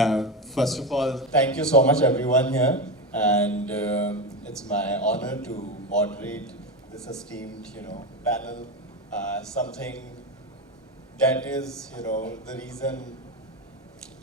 First of all, thank you so much everyone here, and it's my honor to moderate this esteemed, panel. Something that is, the reason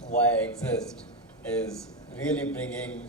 why I exist is really bringing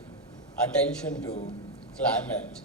attention to climate,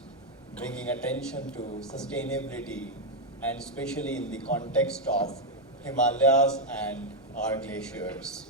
bringing attention to sustainability, and especially in the context of Himalayas and our glaciers.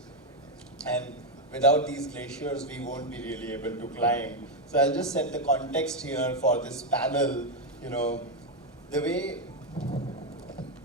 And without these glaciers, we won't be really able to climb. So I'll just set the context here for this panel. The way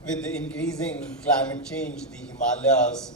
with the increasing climate change, the Himalayas,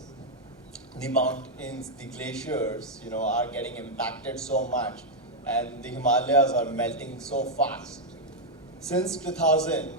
the mountains, the glaciers, are getting impacted so much, and the Himalayas are melting so fast. Since 2000,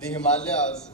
the Himalayas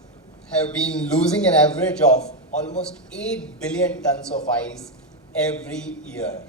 have been losing an average of almost 8 billion tons of ice every year,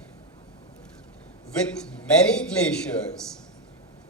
with many glaciers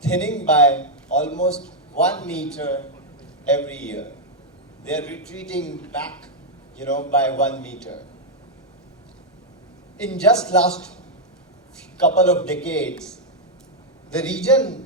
thinning by almost 1 meter every year. They are retreating back, by 1 meter. In just last couple of decades, the region,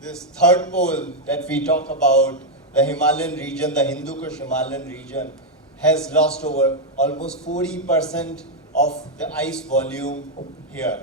this third pole that we talk about, the Himalayan region, the Hindu Kush Himalayan region, has lost over almost 40% of the ice volume here.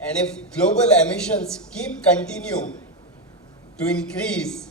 And if global emissions continue to increase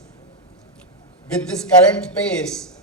with this current pace,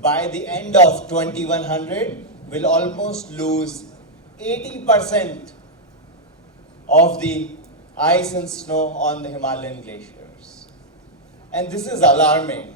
by the end of 2100, we'll almost lose 80% of the ice and snow on the Himalayan glaciers. And this is alarming,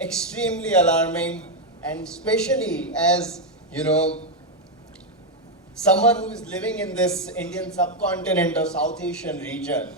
extremely alarming, and especially as, someone who is living in this Indian subcontinent or South Asian region,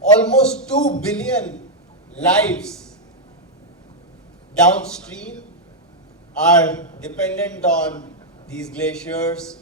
almost 2 billion lives downstream are dependent on these glaciers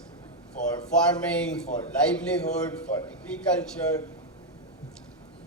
for farming, for livelihood, for agriculture,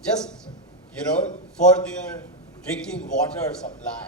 just, for their drinking water supply.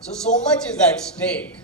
So much is at stake.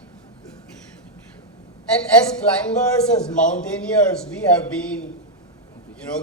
And as climbers, as mountaineers, we have been,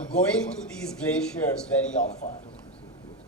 going to these glaciers very often.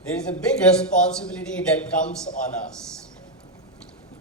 There is a big responsibility that comes on us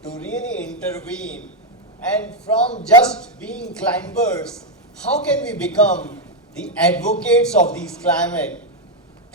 to really intervene. And from just being climbers, how can we become the advocates of these climate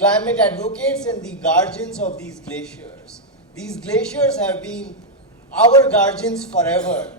advocates and the guardians of these glaciers? These glaciers have been our guardians forever.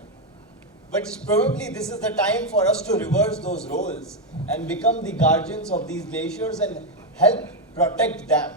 But probably this is the time for us to reverse those roles and become the guardians of these glaciers and help protect them.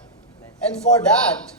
And for that,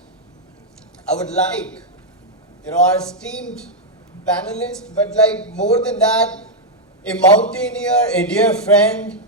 I would like, our esteemed panelists, but more than that, a mountaineer, a dear friend,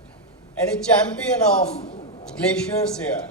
and a champion of glaciers here.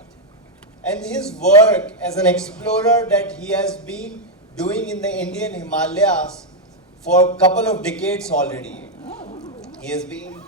And his work as an explorer that he has been doing in the Indian Himalayas for a couple of decades already. He has been,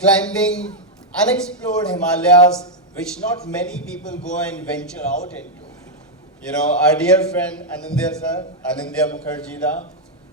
climbing unexplored Himalayas, which not many people go and venture out into. Our dear friend Anindya sir, Anindya Mukherjee da,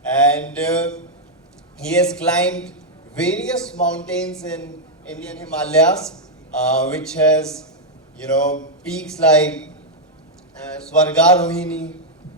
and he has climbed various mountains in Indian Himalayas, which has, peaks like Swargarohini,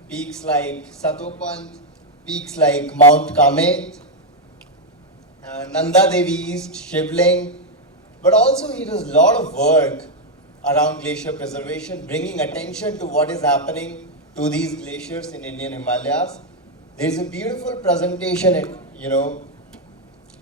peaks like Satopant, peaks like Mount Kamet, Nanda Devi East, Shivling, but also he does a lot of work around glacier preservation, bringing attention to what is happening to these glaciers in Indian Himalayas. There is a beautiful presentation,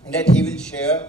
that he will share.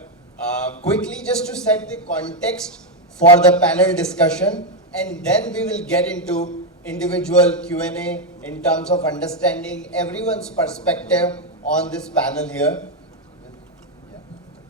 Quickly, just to set the context for the panel discussion, and then we will get into individual Q&A in terms of understanding everyone's perspective on this panel here.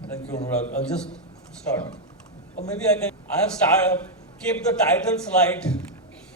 Thank you, Anurag. I'll just start. Or maybe I have kept the title slide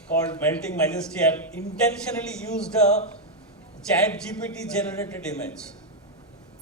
called Melting Majesty. I've intentionally used a ChatGPT generated image.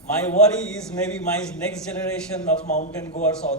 My worry is maybe my next generation of mountain goers or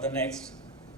the next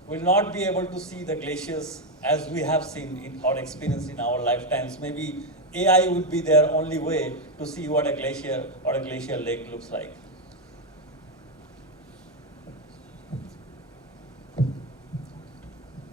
will not be able to see the glaciers as we have seen or experienced in our lifetimes. Maybe AI would be their only way to see what a glacier or a glacial lake looks like.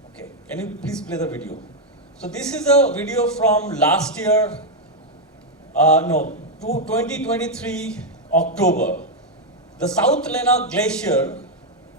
Okay, can you please play the video? So this is a video from last year, 2023 October. The South Lena Glacier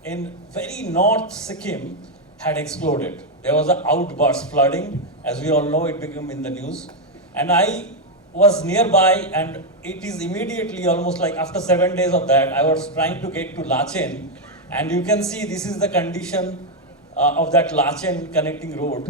in very north Sikkim had exploded. There was an outburst flooding. As we all know, it became in the news. And I was nearby, and it is immediately, almost like after 7 days of that, I was trying to get to Lachen. And you can see this is the condition of that Lachen connecting road.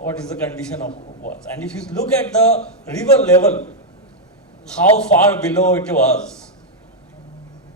What is the condition of what? And if you look at the river level, how far below it was.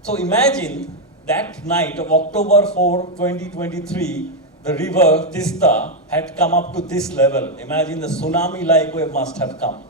So imagine that night of October 4, 2023, the river Tista had come up to this level. Imagine the tsunami-like wave must have come.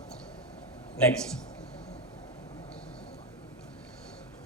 Next.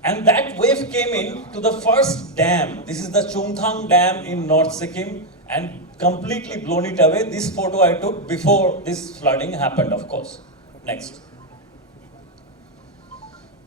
And that wave came in to the first dam. This is the Chungthang Dam in North Sikkim, and completely blown it away. This photo I took before this flooding happened, of course. Next.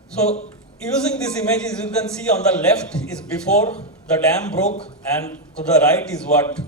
So, using these images, you can see on the left is before the dam broke, and to the right is what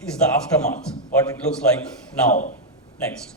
is the aftermath, what it looks like now. Next.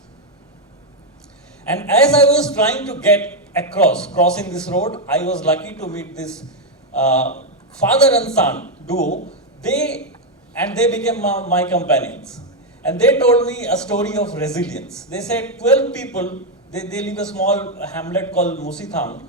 And as I was trying to get across, crossing this road, I was lucky to meet this father and son duo. They became my companions. And they told me a story of resilience. They said 12 people, they live in a small hamlet called Musithang,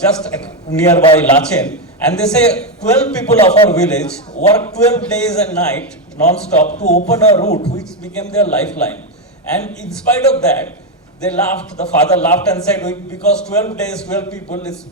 just nearby Lachen, and they say 12 people of our village worked 12 days and night non-stop to open a route which became their lifeline. And in spite of that, they laughed, the father laughed and said, because 12 days, 12 people is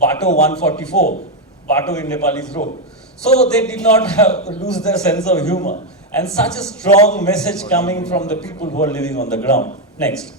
Bato 144, Bato in Nepalese road. So they did not lose their sense of humor. And such a strong message coming from the people who are living on the ground. Next,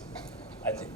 I think.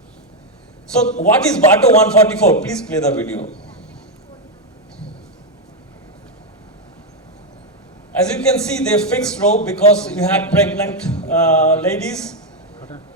So what is Bato 144? Please play the video. As you can see, they fixed rope because you had pregnant ladies,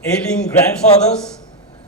ailing grandfathers,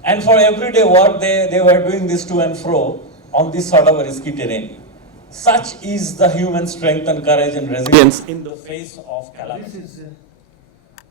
and for everyday work, they were doing this to and fro on this sort of a risky terrain. Such is the human strength and courage and resilience in the face of calamity. This is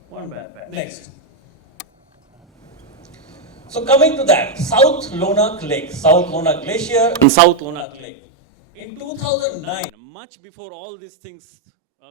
one bad. Next. So coming to that, South Lonak Lake, South Lonak Glacier and South Lonak Lake. In 2009, much before all these things,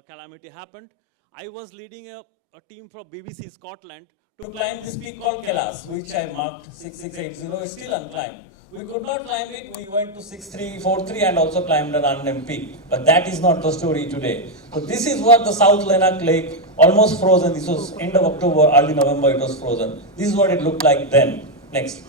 calamity happened, I was leading a team from BBC Scotland to climb this peak called Kailas, which I marked 6680, is still unclimbed. We could not climb it, we went to 6343 and also climbed an unnamed peak. But that is not the story today. So this is what the South Lenak Lake, almost frozen, this was end of October, early November it was frozen. This is what it looked like then. Next.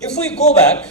If we go back,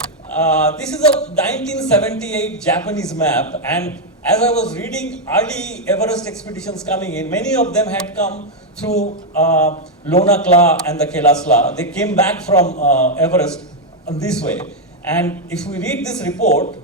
this is a 1978 Japanese map, and as I was reading early Everest expeditions coming in, many of them had come through Lonakla and the Kailasla. They came back from Everest this way. And if we read this report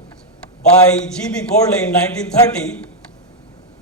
by G.B. Gourlay in 1930,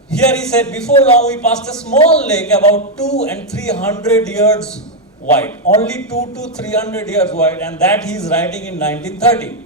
here he said, before long we passed a small lake about 200 and 300 yards wide. Only 200 to 300 yards wide, and that he is writing in 1930.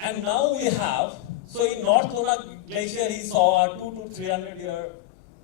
And now we have, so in North Lonak Glacier he saw a 200 to 300 year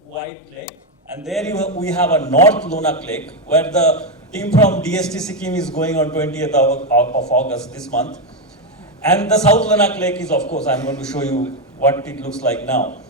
wide lake. And there we have a North Lonak Lake, where the team from DST Sikkim is going on 20th of August this month. And the South Lonak Lake is, of course, I'm going to show you what it looks like now.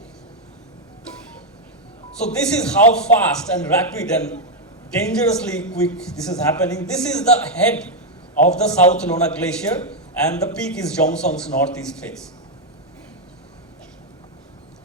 So this is how fast and rapid and dangerously quick this is happening. This is the head of the South Lonak Glacier, and the peak is Jongsong's northeast face.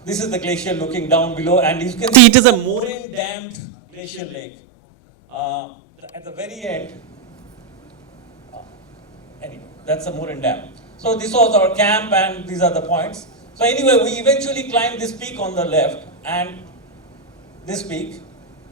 This is the glacier looking down below, and you can see it is a moraine-dammed glacial lake. At the very end, anyway, that's a moraine dam. So this was our camp, and these are the points. So anyway, we eventually climbed this peak on the left, and this peak.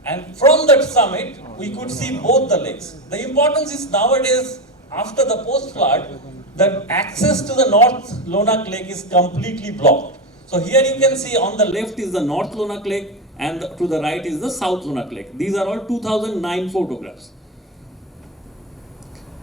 And from that summit, we could see both the lakes. The importance is nowadays, after the post-flood, the access to the North Lonak Lake is completely blocked. So here you can see on the left is the North Lonak Lake, and to the right is the South Lunak Lake. These are all 2009 photographs.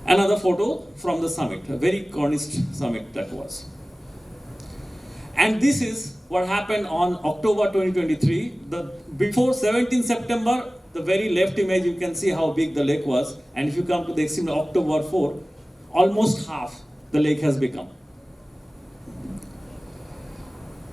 Another photo from the summit, a very corniced summit that was. And this is what happened on October 2023. Before 17 September, the very left image, you can see how big the lake was. And if you come to the extreme October 4, almost half the lake has become.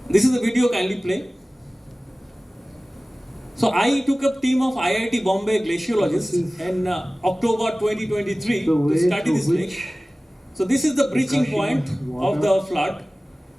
This is the video, kindly play. So I took a team of IIT Bombay glaciologists in October 2023 to study this lake. So this is the breaching point of the flood.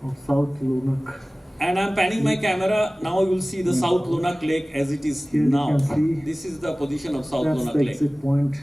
Of South Lunak. And I'm panning my camera. Now you will see the South Lunak Lake as it is Here now. you can see This is the position of South that's Lunak the Lake. exit point,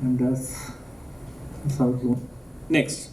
and that's South Lunak. Next.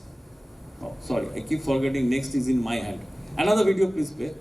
Oh, sorry, I keep forgetting. Next is in my hand. Another video, please play.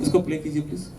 Isko play kijiye, please.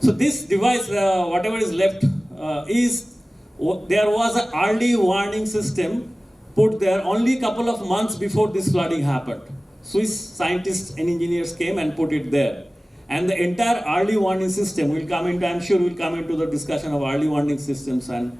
So this device, whatever is left, there was an early warning system put there only a couple of months before this flooding happened. Swiss scientists and engineers came and put it there. And the entire early warning system will come into, I'm sure we'll come into the discussion of early warning systems, and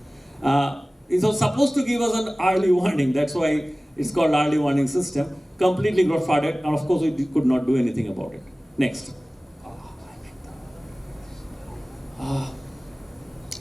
it was supposed to give us an early warning. That's why it's called early warning system. Completely got flooded, and of course we could not do anything about it. Next.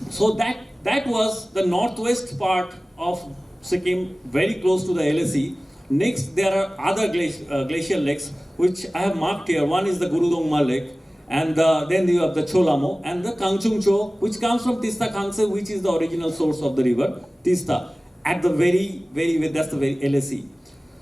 So that was the northwest part of Sikkim, very close to the LSE. Next, there are other glacial lakes which I have marked here. One is the Gurudongma Lake, and then you have the Cholamo and the Kangchung Cho, which comes from Tista Khangse, which is the original source of the river Tista. At the very that's the very LSE.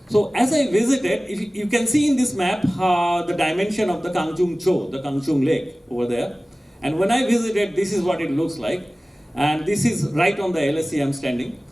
So as I visited, if you can see in this map the dimension of the Kangchung Cho, the Kangchung Lake over there. And when I visited, this is what it looks like. And this is right on the LSE I'm standing.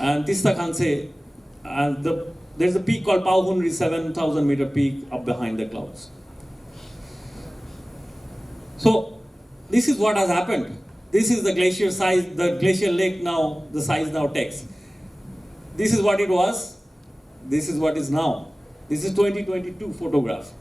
And Tista Khangse, there's a peak called Pauhunri, 7,000 meter peak up behind the clouds. So this is what has happened. This is the glacier size, the glacial lake now, the size now takes. This is what it was. This is what is now. This is 2022 photograph.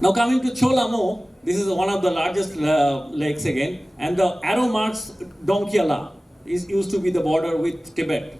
Now coming to Cholamo, this is one of the largest lakes again, and the arrow marks Dongkyala. Used to be the border with Tibet.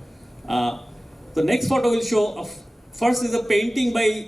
The next photo will show, first is a painting by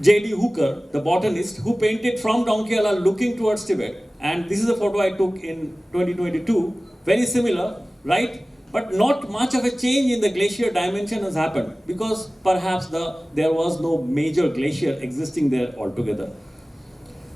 J.D. Hooker, the botanist, who painted from Dongkyala looking towards Tibet. And this is a photo I took in 2022, very similar, right? But not much of a change in the glacier dimension has happened, because perhaps there was no major glacier existing there altogether.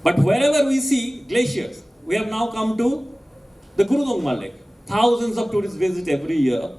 But wherever we see glaciers, we have now come to the Gurudongma Lake. Thousands of tourists visit every year,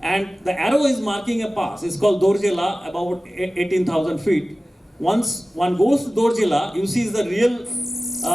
and the arrow is marking a pass. It's called Dorjela, about 18,000 feet. Once one goes to Dorjela, you see the real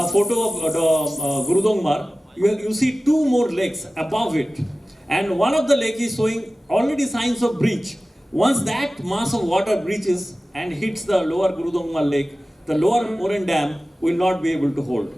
photo of Gurudongmar. You see two more lakes above it, and one of the lake is showing already signs of breach. Once that mass of water breaches and hits the lower Gurudongma Lake, the lower Moran Dam will not be able to hold.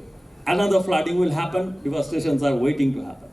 Another flooding will happen, devastations are waiting to happen.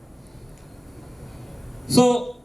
So,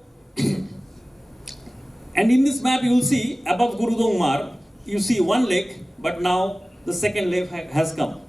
and in this map you will see above Gurudongmar, you see one lake, but now the second lake has come.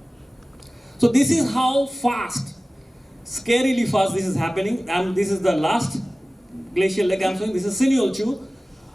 So this is how fast, scarily fast this is happening. And this is the last glacial lake I'm showing. This is Siniolchu.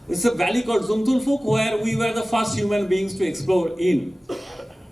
It's a valley called Zumtulfuk, where we were the first human beings to explore in.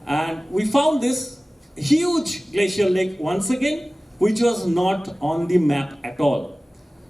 And we found this huge glacial lake once again, which was not on the map at all.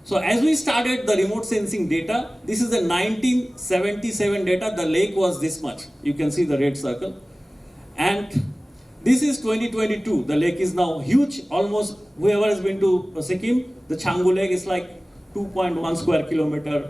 So as we started the remote sensing data, this is the 1977 data, the lake was this much. You can see the red circle. And this is 2022, the lake is now huge, almost, whoever has been to Sikkim, the Changu Lake is like 2.1 square kilometer,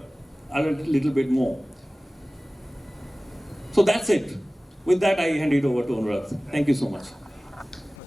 a little bit more. So that's it. With that, I hand it over to Anurag. Thank you so much.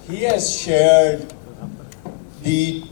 He has shared the,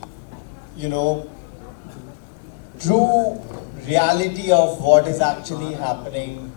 true reality of what is actually happening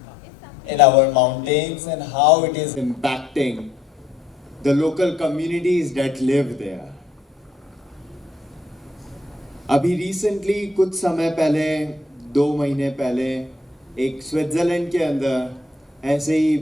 in our mountains and how it is impacting the local communities that live there. अभी recently कुछ समय पहले 2 महीने पहले एक Switzerland के अंदर ऐसे ही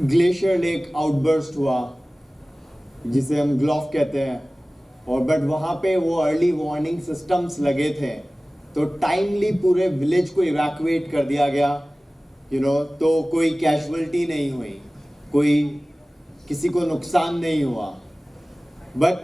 ग्लेशियर लेक आउटबर्स्ट हुआ जिसे हम ग्लॉफ कहते हैं, और बट वहाँ पे वो अर्ली वार्निंग सिस्टम्स लगे थे तो टाइमली पूरे विलेज को इवैक्यूएट कर दिया गया, तो कोई कैजुअलिटी नहीं हुई, कोई किसी को नुकसान नहीं हुआ। बट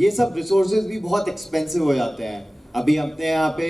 ये सब रिसोर्सेज भी बहुत एक्सपेंसिव हो जाते हैं। अभी अपने यहाँ पे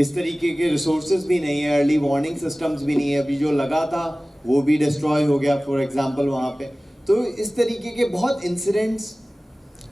इस तरीके के रिसोर्सेज भी नहीं है, अर्ली वार्निंग सिस्टम्स भी नहीं है। अभी जो लगा था वो भी डिस्ट्रॉय हो गया फॉर एग्जांपल वहाँ पे। तो इस तरीके के बहुत इंसिडेंट्स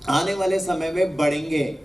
आने वाले समय में बढ़ेंगे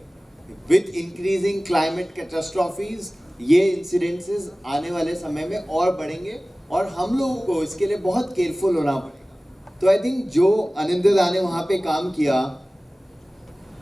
विद इंक्रीजिंग क्लाइमेट कैटास्ट्रॉफीज। ये इंसिडेंसेस आने वाले समय में और बढ़ेंगे और हम लोगों को इसके लिए बहुत केयरफुल होना पड़ेगा। तो आई थिंक जो अनिंद्य ने वहाँ पे काम किया,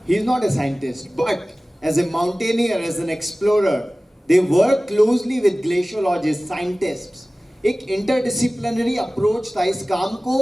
he is not a scientist, but as a mountaineer, as an explorer, they work closely with glaciologists, scientists. एक interdisciplinary approach था इस काम को।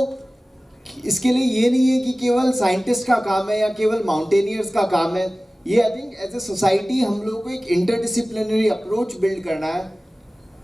इसके लिए ये नहीं है कि केवल साइंटिस्ट का काम है या केवल माउंटेनियर्स का काम है। ये I think as a society हम लोगों को एक इंटरडिसिप्लिनरी अप्रोच बिल्ड करना है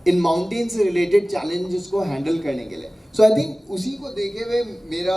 इन माउंटेन से रिलेटेड चैलेंजेस को हैंडल करने के लिए। सो आई थिंक उसी को देखे हुए मेरा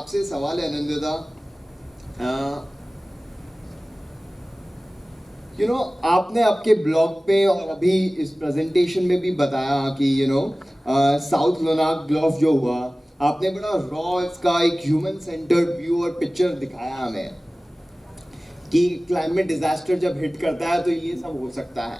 आपसे सवाल है अनिंद्य, आपने आपके ब्लॉग पे और अभी इस प्रेजेंटेशन में भी बताया कि साउथ लोनाक ग्लोव जो हुआ, आपने बड़ा रॉ इसका एक ह्यूमन सेंटर्ड व्यू और पिक्चर दिखाया हमें कि क्लाइमेट डिजास्टर जब हिट करता है तो ये सब हो सकता है।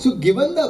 So given the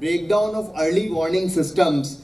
breakdown of early warning systems,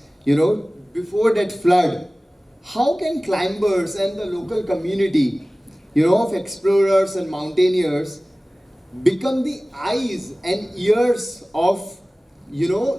before that flood, how can climbers and the local community, of explorers and mountaineers become the eyes and ears of,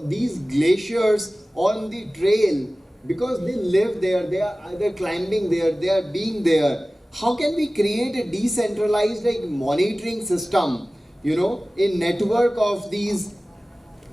these glaciers on the trail? Because they live there, they are either climbing there, they are being there. How can we create a decentralized monitoring system, a network of these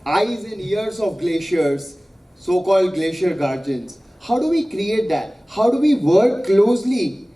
eyes and ears of glaciers, so-called glacier guardians? How do we create that? How do we work closely,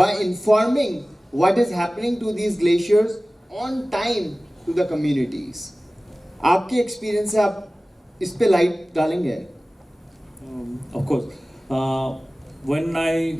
by informing what is happening to these glaciers on time to the communities? आपके experience से आप इस पे light डालेंगे? Of course. When I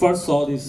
first saw these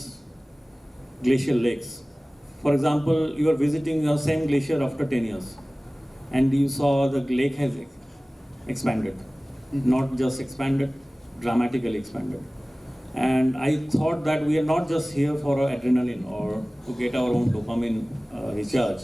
glacial lakes, for example, you are visiting the same glacier after 10 years and you saw the lake has expanded, not just expanded, dramatically expanded. And I thought that we are not just here for our adrenaline or to get our own dopamine recharge.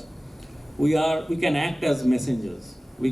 We can act as messengers. We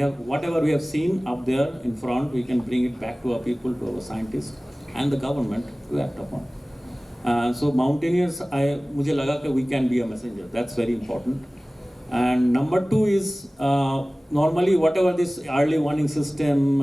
have whatever we have seen up there in front, we can bring it back to our people, to our scientists and the government to act upon. So Mountaineers, मुझे लगा कि we can be a messenger. That's very important. And number two is normally whatever this early warning system,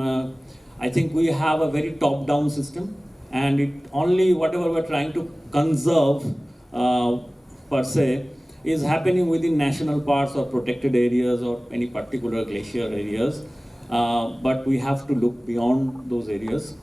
I think we have a very top-down system, and it only whatever we're trying to conserve per se is happening within national parks or protected areas or any particular glacier areas. But we have to look beyond those areas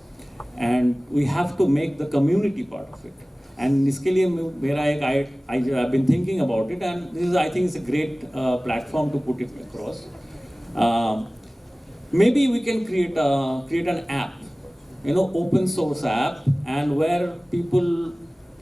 and we have to make the community part of it. And इसके लिए मेरा I've been thinking about it, and this is, I think, is a great platform to put it across. Maybe we can create an app, open source app, and where people,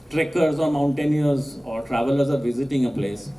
trekkers or mountaineers or travelers are visiting a place,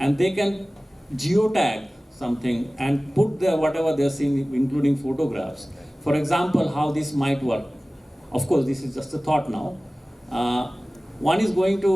and they can geotag something and put their whatever they're seeing, including photographs. For example, how this might work. Of course, this is just a thought now. One is going to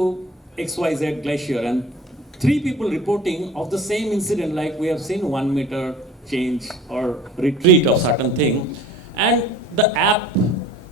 XYZ glacier and 3 people reporting of the same incident, like we have seen 1 meter change or retreat of certain thing, and the app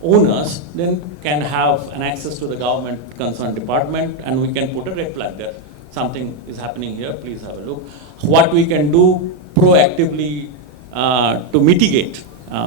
owners then can have an access to the government concerned department, and we can put a red flag there. Something is happening here, please have a look. What we can do proactively to mitigate,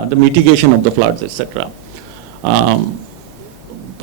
the mitigation of the floods, etc.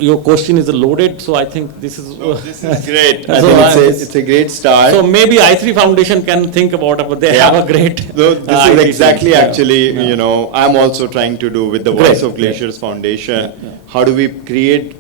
Your question is loaded, so I think this is... this is great. I So think it's a great start. So maybe I3 Foundation can think about it, but they have a great... So this is exactly team. actually, Yeah. I'm also trying to do with the Great, Voice of great. Glaciers Foundation. Yeah. How do we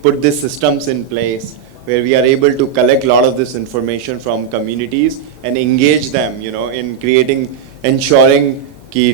put these systems in place? where we are able to collect a lot of this information from communities and engage them, you know, in creating, ensuring कि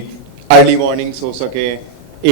early warnings हो सके,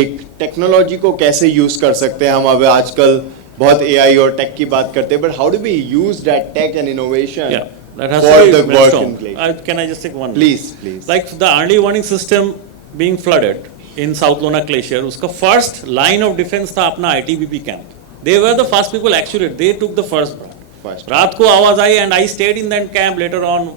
एक technology को कैसे use कर सकते हैं हम अब आजकल बहुत AI और टेक की बात करते हैं, but how do we use that tech and innovation that has for to be the work brainstormed. in place? Can I just take one? Please, please. Like the early warning system being flooded in South Lona Glacier, उसका first line of defense था अपना ITBP camp. They were the first people actually. They took the first brunt. रात को आवाज आई and I stayed in that camp later on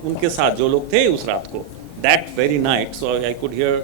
उनके साथ जो लोग थे उस रात को. That very night, so I could hear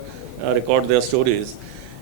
record their stories.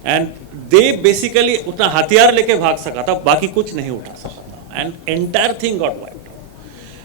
And they basically उतना हथियार लेके भाग सका था, बाकी कुछ नहीं उठा सका था. And entire thing got wiped.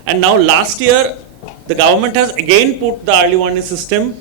And now last year, the government has again put the early warning system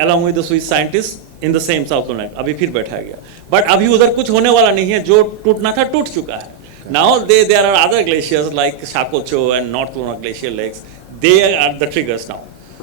along with the Swiss scientists in the same South Lona. अभी फिर बैठा गया. But अभी उधर कुछ होने वाला नहीं है, जो टूटना था टूट चुका है. Now there are other glaciers like Shakocho and North Lona Glacier lakes. They are the triggers now.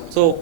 So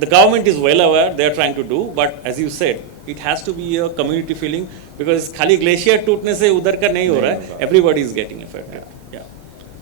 the government is well aware, they are trying to do, but as you said, it has to be a community feeling because खाली glacier टूटने से उधर का नहीं हो रहा है. Everybody is getting affected. Yeah.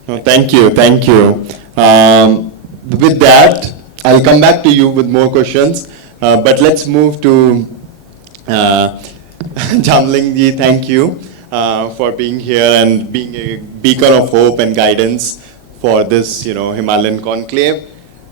No, thank you, thank you. With that, I'll come back to you with more questions, but let's move to Jamling ji. Thank you for being here and being a beacon of hope and guidance for this, you know, Himalayan Conclave.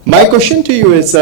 My question to you is,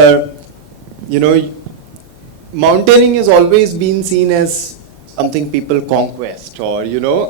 you know, mountaineering has always been seen as something people conquest, or you know,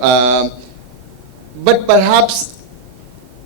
but perhaps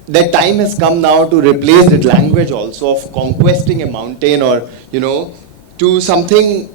that time has come now to replace that language also of conquesting a mountain, or you know, to something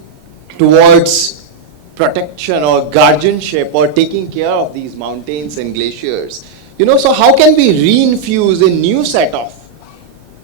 towards protection or guardianship or taking care of these mountains and glaciers. You know, so how can we reinfuse a new set of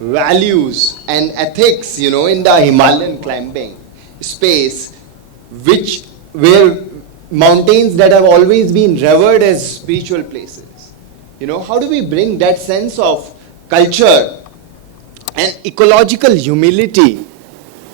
values and ethics, you know, in the Himalayan climbing space, where mountains that have always been revered as spiritual places, you know, how do we bring that sense of culture and ecological humility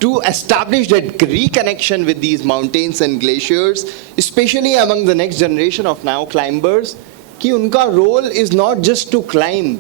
to establish that reconnection with these mountains and glaciers, especially among the next generation of now climbers, कि उनका role is not just to climb,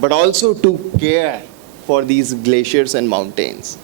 but also to care for these glaciers and mountains?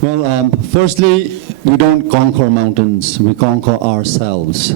Well, firstly, we don't conquer mountains, we conquer ourselves.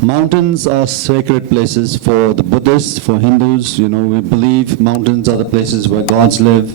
Mountains are sacred places for the Buddhists, for Hindus. You know, we believe mountains are the places where gods live.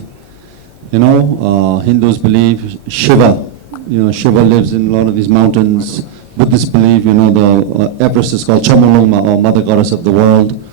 You know, Hindus believe Shiva. You know, Shiva lives in a lot of these mountains. Buddhists believe, you know, the Everest is called Chomolungma, or Mother Goddess of the world.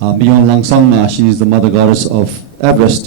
Beyond Langsangma, she is the Mother Goddess of Everest.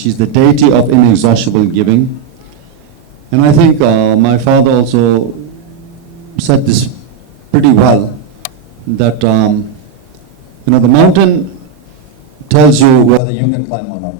She's the deity of inexhaustible giving. And I think my father also said this pretty well, that you know, the mountain tells you whether you can climb or not.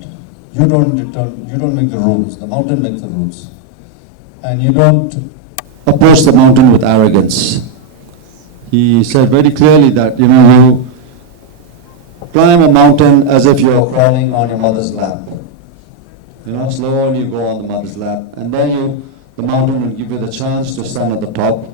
You don't make the rules. The mountain makes the rules, and you don't approach the mountain with arrogance. He said very clearly that, you know, you climb a mountain as if you're crawling on your mother's lap. You know, slowly you go on the mother's lap, and then the mountain will give you the chance to stand at the top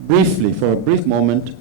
briefly, for a brief moment,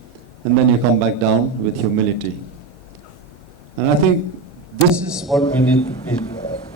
and then you come back down with humility. And I think this is what we need to be,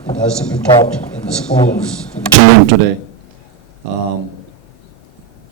it has to be taught in the schools to the children today.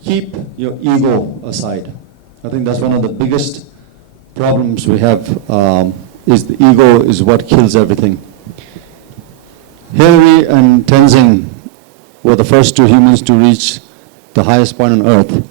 Keep your ego aside. I think that's one of the biggest problems we have, is the ego is what kills everything. Hillary and Tenzing were the first two humans to reach the highest point on earth.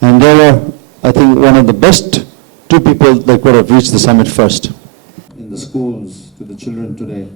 And they were, I think, one of the best two people that could have reached the summit first. In the schools, to the children today,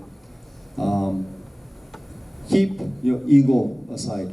keep your ego aside.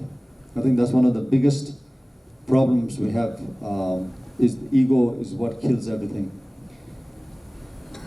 I think that's one of the biggest problems we have, is the ego is what kills everything.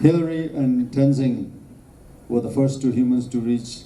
Hillary and Tenzing were the first two humans to reach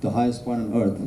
the highest point on earth.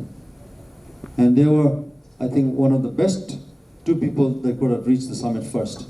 And they were, I think, one of the best two people that could have reached the summit first.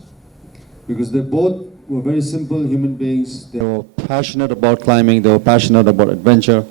Because they both were very simple human beings. They were passionate about climbing, they were passionate about adventure.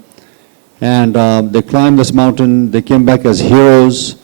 And they climbed this mountain, they came back as heroes.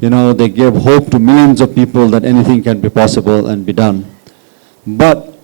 You know, they gave hope to millions of people that anything can be possible and be done. But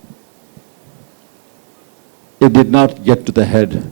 it did not get to the head.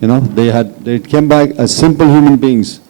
You know, they came back as simple human beings,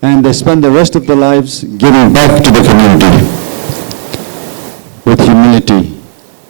and they spent the rest of their lives giving back to the community with humility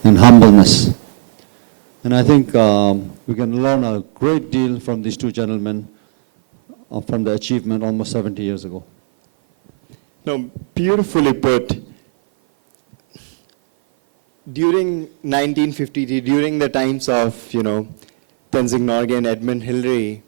and humbleness. And I think we can learn a great deal from these two gentlemen from the achievement almost 70 years ago. No, beautifully put. During 1953, during the times of, Tenzing Norgay and Edmund Hillary,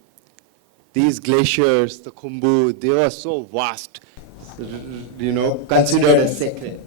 these glaciers, the Khumbu, they were so vast, considered as sacred.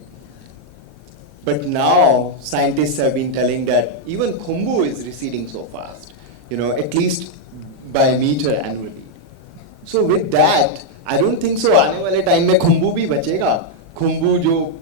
But now, scientists have been telling that even Khumbu is receding so fast, at least by a meter annually. So with that, I don't think so आने वाले time में Khumbu भी बचेगा. Khumbu जो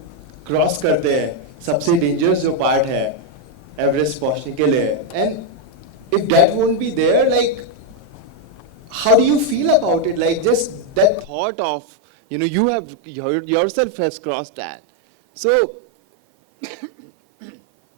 cross करते हैं, सबसे dangerous जो part है, Everest पहुंचने के लिए. And if that won't be there, like, how do you feel about it? Like, just that thought of, you have yourself has crossed that. So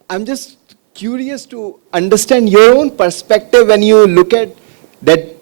I'm just curious to understand your own perspective when you look at that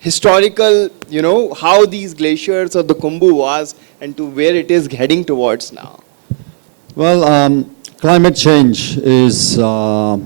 historical, how these glaciers or the Khumbu was and to where it is heading towards now. Well, climate change is not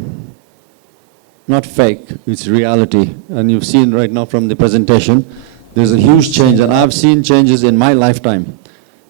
fake, it's reality. And you've seen right now from the presentation, there's a huge change, and I've seen changes in my lifetime.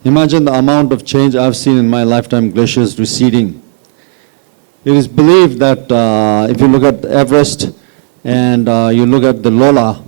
Imagine the amount of change I've seen in my lifetime, glaciers receding. It is believed that if you look at Everest and you look at the Lola,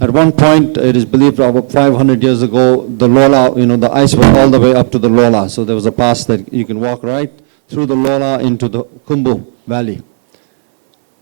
at one point it is believed about 500 years ago, the Lola, the ice was all the way up to the Lola. So there was a pass that you can walk right through the Lola into the Khumbu Valley.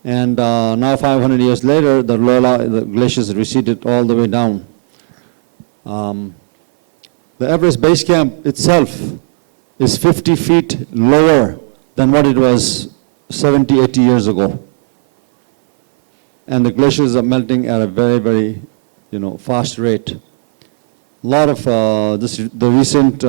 And now 500 years later, the Lola, the glaciers receded all the way down. The Everest Base Camp itself is 50 feet lower than what it was 70, 80 years ago. And the glaciers are melting at a very, very, fast rate. A lot of the recent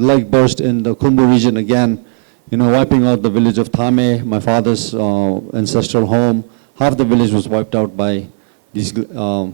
lake burst in the Khumbu region again, wiping out the village of Thame, my father's ancestral home. Half the village was wiped out by these, glacial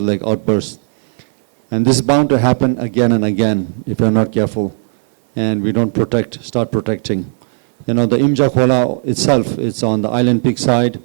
lake outbursts. And this is bound to happen again and again if we're not careful and we don't start protecting. The Imja Khola itself, it's on the island peak side.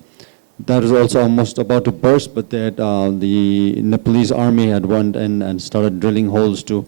That is also almost about to burst, but they had, the Nepalese army had went in and started drilling holes to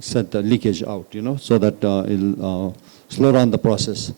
set the leakage out, so that it'll slow down the process.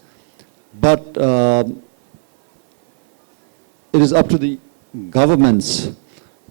But it is up to the governments,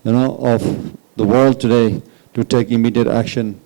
of the world today to take immediate action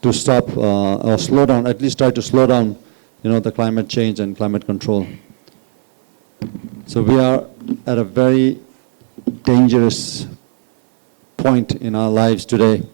to stop or slow down, at least try to slow down, the climate change and climate control. So we are at a very dangerous point in our lives today,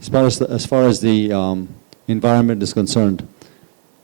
as far as the environment is concerned.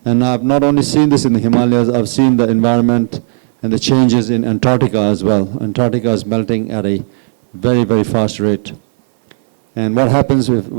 And I've not only seen this in the Himalayas, I've seen the environment and the changes in Antarctica as well. Antarctica is melting at a very, very fast rate. And what happens with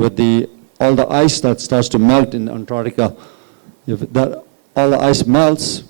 all the ice that starts to melt in Antarctica, if all the ice melts,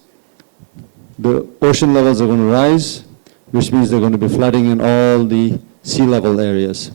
the ocean levels are going to rise, which means they're going to be flooding in all the sea level areas.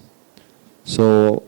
So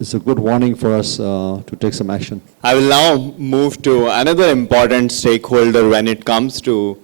it's a good warning for us to take some action. I will now move to another important stakeholder when it comes to,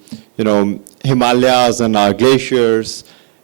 Himalayas and our glaciers,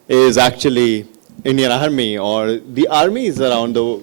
is actually Indian Army or the armies around the,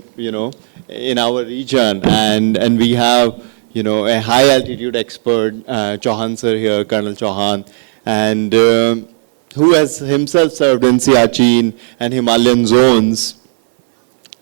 in our region. And we have, a high altitude expert, Chohan sir here, Colonel Chohan, and who has himself served in Siachen and Himalayan zones.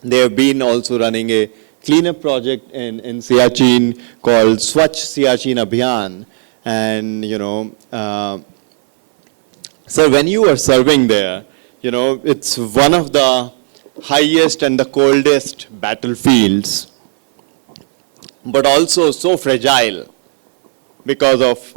They have been also running a cleanup project in Siachen called Swachh Siachen Abhiyan. And, so when you are serving there, it's one of the highest and the coldest battlefields, but also so fragile because of,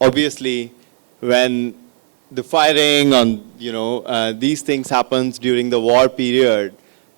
obviously, when the firing on, these things happens during the war period,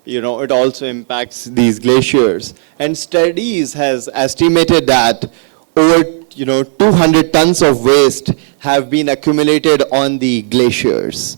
it also impacts these glaciers. And studies has estimated that over, 200 tons of waste have been accumulated on the glaciers.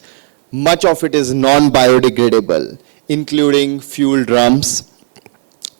Much of it is non-biodegradable, including fuel drums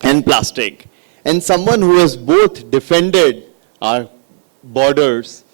and plastic. And someone who has both defended our borders,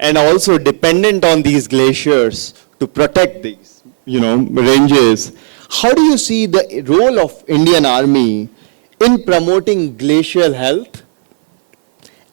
and also dependent on these glaciers to protect these, ranges. How do you see the role of Indian Army in promoting glacial health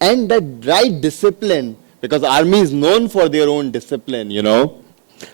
and the right discipline? Because Army is known for their own discipline,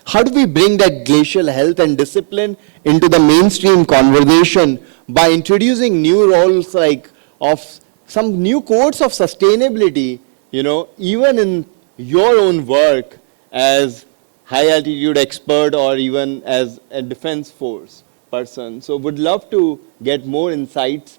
How do we bring that glacial health and discipline into the mainstream conversation by introducing new roles like of some new codes of sustainability, even in your own work as high altitude expert or even as a defense force person. So would love to get more insights,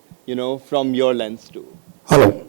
from your lens too. Hello.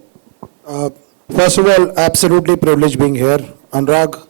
First of all, absolutely privileged being here. Anurag,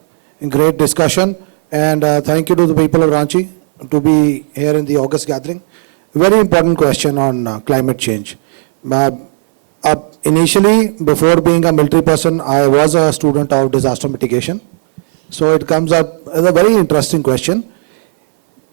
great discussion. And thank you to the people of Ranchi to be here in the August gathering. Very important question on climate change. Initially, before being a military person, I was a student of disaster mitigation. So it comes up as a very interesting question.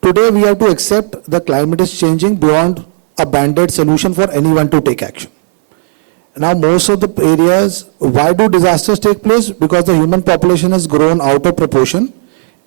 Today, we have to accept the climate is changing beyond a band-aid solution for anyone to take action. Now, most of the areas, why do disasters take place? Because the human population has grown out of proportion,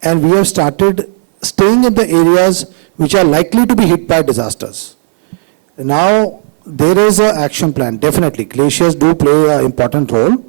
and we have started staying in the areas which are likely to be hit by disasters. Now, there is an action plan. Definitely, glaciers do play an important role.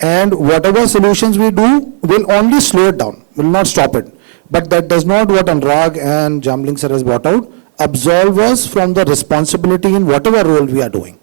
And whatever solutions we do will only slow it down, will not stop it. But that does not, what Anurag and Jamling sir has brought out, absolve us from the responsibility in whatever role we are doing.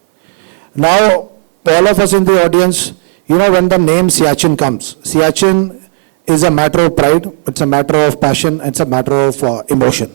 Now, all of us in the audience, when the name Siachen comes, Siachen is a matter of pride, it's a matter of passion, it's a matter of emotion.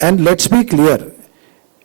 And let's be clear,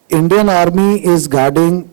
Indian Army is guarding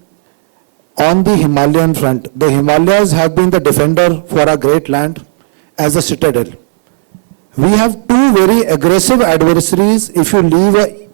on the Himalayan front. The Himalayas have been the defender for our great land as a citadel. We have two very aggressive adversaries. If you leave a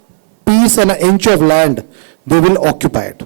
piece and an inch of land, they will occupy it.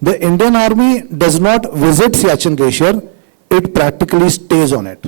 The Indian Army does not visit Siachen Glacier, it practically stays on it.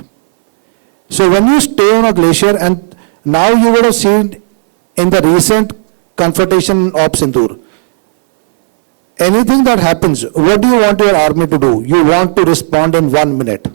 So when you stay on a glacier, and now you would have seen in the recent confrontation of Sindoor, anything that happens, what do you want your army to do? You want to respond in 1 minute.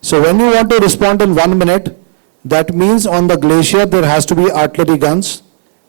So when you want to respond in 1 minute, that means on the glacier there has to be artillery guns,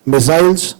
missiles,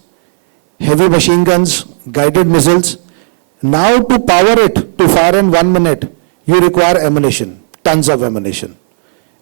heavy machine guns, guided missiles. Now to power it, to fire in 1 minute, you require ammunition, tons of ammunition.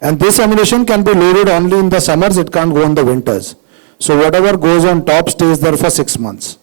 And this ammunition can be loaded only in the summers, it can't go in the winters. So whatever goes on top stays there for 6 months.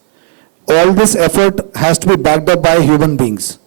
All this effort has to be backed up by human beings.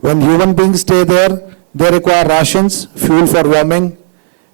When human beings stay there, they require rations, fuel for warming.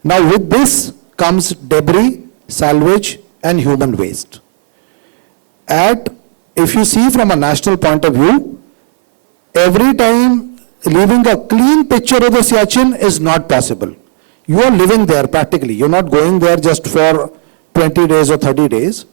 Now with this comes debris, salvage and human waste. If you see from a national point of view, every time leaving a clean picture of the Siachen is not possible. You are living there practically. You're not going there just for 20 days or 30 days.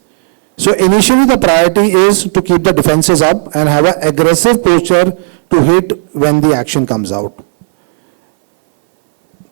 So initially the priority is to keep the defenses up and have an aggressive posture to hit when the action comes out.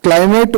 Climate,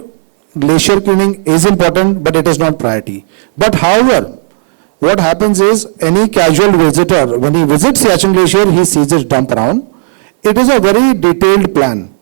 glacier cleaning is important, but it is not priority. But however, what happens is any casual visitor, when he visits Siachen Glacier, he sees it dump around. It is a very detailed plan.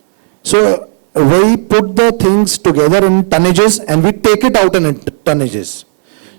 So we put the things together in tonnages and we take it out in tonnages.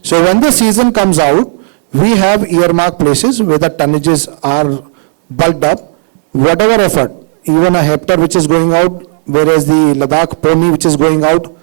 So when the season comes out, we have earmarked places where the tonnages are bulked up. Whatever effort, even a hectare which is going out, whereas the Ladakh pony which is going out,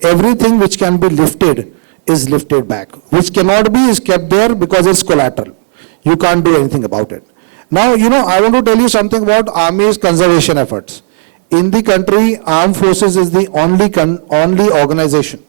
everything which can be lifted is lifted back. Which cannot be is kept there because it's collateral. You can't do anything about it. Now, I want to tell you something about Army's conservation efforts. In the country, Armed Forces is the only organization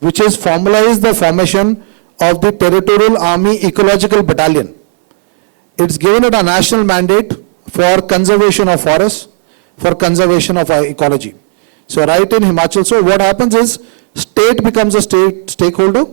which has formalized the formation of the Territorial Army Ecological Battalion. It's given it a national mandate for conservation of forests, for conservation of our ecology. So right in Himachal, so what happens is, state becomes a stakeholder,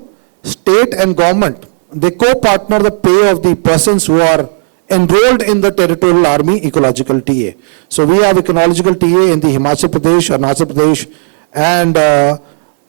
state and government, they co-partner the pay of the persons who are enrolled in the Territorial Army Ecological TA. So we have ecological TA in the Himachal Pradesh, Arunachal Pradesh, and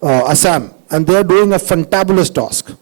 Assam, and they are doing a fantabulous task.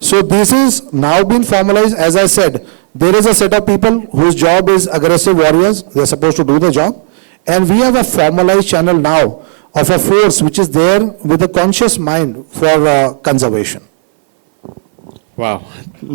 So this is now been formalized. As I said, there is a set of people whose job is aggressive warriors. They are supposed to do the job. And we have a formalized channel now of a force which is there with a conscious mind for conservation. Wow,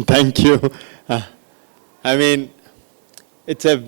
thank you. I mean, it's a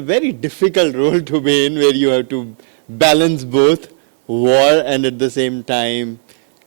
very difficult role to be in, where you have to balance both war and at the same time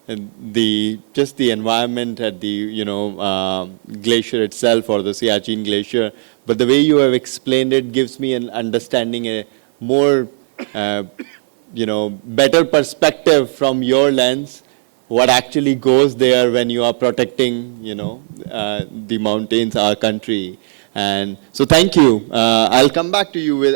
the environment at the glacier itself, or the Siachen glacier. But the way you have explained it gives me an understanding, a more better perspective from your lens, what actually goes there when you are protecting the mountains, our country. And so thank you. I'll come back to you with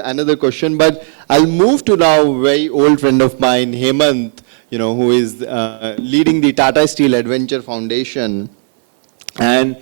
another question, but I'll move to now a very old friend of mine, Hemant, who is leading the Tata Steel Adventure Foundation. And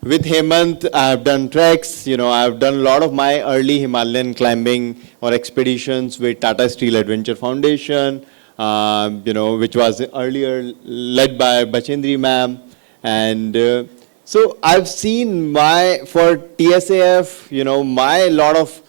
with Hemant, I've done treks, I've done a lot of my early Himalayan climbing or expeditions with Tata Steel Adventure Foundation, which was earlier led by Bachendri ma'am. And so I've seen for TSAF, a lot of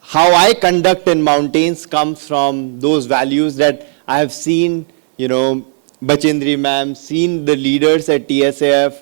how I conduct in mountains comes from those values that I have seen, Bachendri ma'am, seen the leaders at TSAF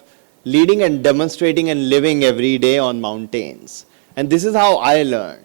leading and demonstrating and living every day on mountains. And this is how I learn,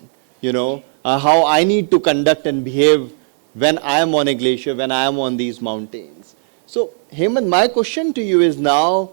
how I need to conduct and behave when I am on a glacier, when I am on these mountains. So, Hemant, my question to you is now,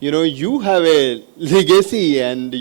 you have a legacy and,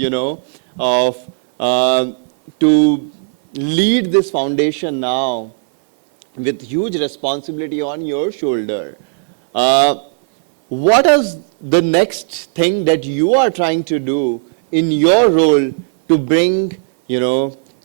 to lead this foundation now with huge responsibility on your shoulder. What is the next thing that you are trying to do in your role to bring,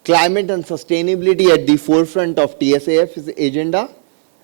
climate and sustainability at the forefront of TSAF's agenda?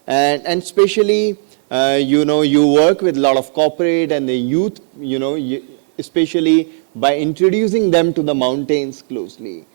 And especially, you work with a lot of corporate and the youth, especially by introducing them to the mountains closely.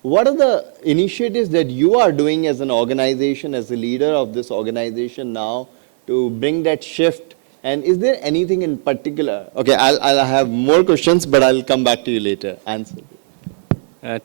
What are the initiatives that you are doing as an organization, as a leader of this organization now, to bring that shift? And is there anything in particular? Okay, I'll have more questions, but I'll come back to you later. Answer.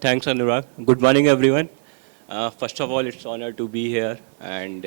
Thanks, Anurag. Good morning, everyone. First of all, it's an honor to be here, and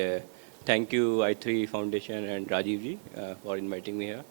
thank you, I3 Foundation and Rajivji for inviting me here.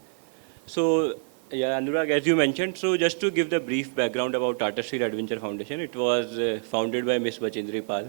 So, yeah, Anurag, as you mentioned, so just to give the brief background about Tata Steel Adventure Foundation, it was founded by Miss Bachendri Pal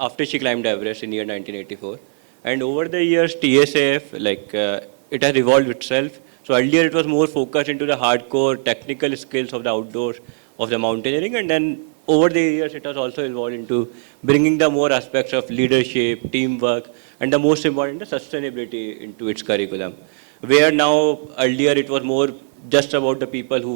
after she climbed Everest in year 1984. And over the years, TSAF, it has evolved itself. So earlier it was more focused into the hardcore technical skills of the outdoors, of the mountaineering, and then over the years it has also evolved into bringing the more aspects of leadership, teamwork, and the most important, the sustainability into its curriculum. Where now, earlier it was more just about the people who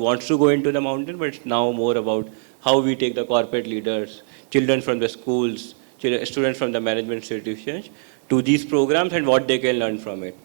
wants to go into the mountain, but it's now more about how we take the corporate leaders, children from the schools, students from the management institutions to these programs and what they can learn from it.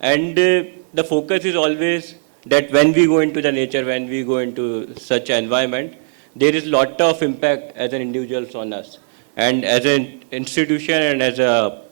And the focus is always that when we go into the nature, when we go into such an environment, there is a lot of impact as an individuals on us. And as an institution and as a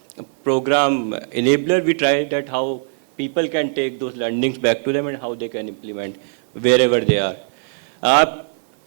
program enabler, we try that how people can take those learnings back to them and how they can implement wherever they are.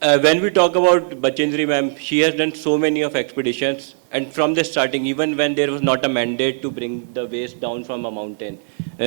When we talk about Bachendri ma'am, she has done so many of expeditions, and from the starting, even when there was not a mandate to bring the waste down from a mountain.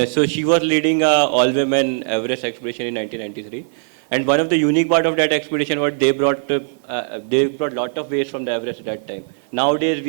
So she was leading a all-women Everest expedition in 1993. And one of the unique part of that expedition was they brought a lot of waste from the Everest at that time. Nowadays,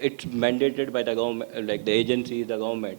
it's mandated by the government, like the agencies, the government.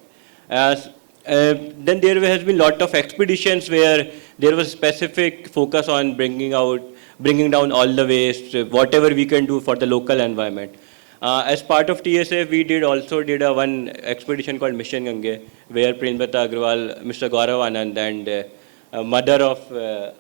Then there has been a lot of expeditions where there was specific focus on bringing down all the waste, whatever we can do for the local environment. As part of TSA, we also did one expedition called Mission Gange, where Premlata Agrawal, Mr. Gaurav Anand, and mother of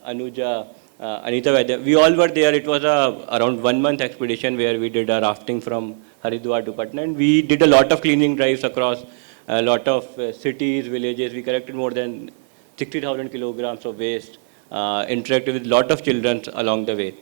Anuja, Anita Vaidya, we all were there. It was around 1 month expedition where we did a rafting from Haridwar to Patna, and we did a lot of cleaning drives across a lot of cities, villages. We collected more than 60,000 kilograms of waste interacted with a lot of children along the way.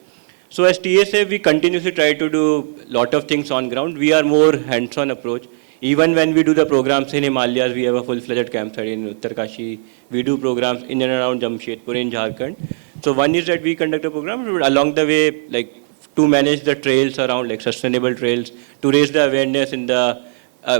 So as TSA, we continuously try to do a lot of things on ground. We are more hands-on approach. Even when we do the programs in Himalayas, we have a full-fledged campsite in Uttarkashi. We do programs in and around Jamshedpur in Jharkhand. So one is that we conduct a program along the way, like to manage the trails around, like sustainable trails, to raise the awareness in the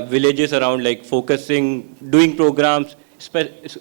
villages around, like focusing, doing programs,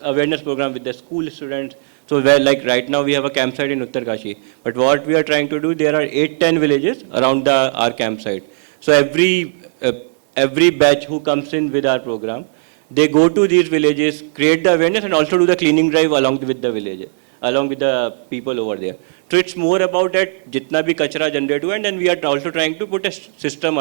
awareness program with the school students. So where, like right now we have a campsite in Uttarkashi, but what we are trying to do, there are 8-10 villages around our campsite. So every batch who comes in with our program, they go to these villages, create the awareness, and also do the cleaning drive along with the village, along with the people over there. So it's more about that jitna bhi kachra generate hua, and then we are also trying to put a system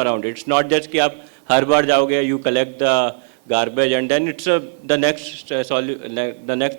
around it. It's not just कि आप हर बार जाओगे, you collect the garbage, and then it's the next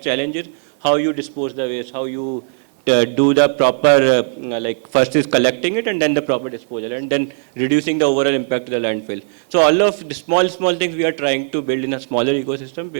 challenge is how you dispose the waste, how you do the proper, like first is collecting it and then the proper disposal and then reducing the overall impact to the landfill. So all of the small things we are trying to build in a smaller ecosystem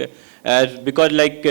because like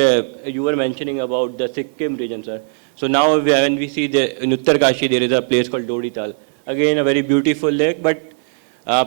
you were mentioning about the Sikkim region, sir. So now when we see in Uttarkashi there is a place called Dodital. Again, a very beautiful lake, but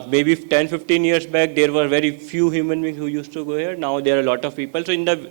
maybe 10-15 years back there were very few human beings who used to go here. Now there are a lot of people. So in the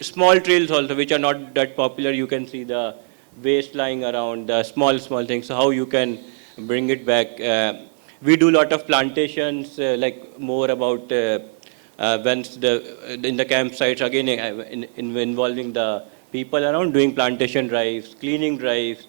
small trails also, which are not that popular, you can see the waste lying around, the small things, so how you can bring it back. We do a lot of plantations, like more about in the campsites, again involving the people around, doing plantation drives, cleaning drives,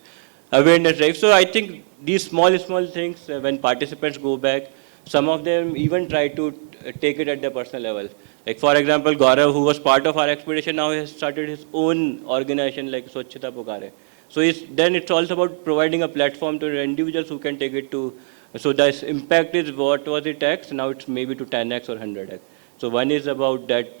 awareness drives. So I think these small things, when participants go back, some of them even try to take it at the personal level. Like for example, Gaurav, who was part of our expedition, now has started his own organization like Swachhata Pukare. So then it's also about providing a platform to individuals who can take it to, so the impact is what was it X, now it's maybe to 10x or 100x. So one is about that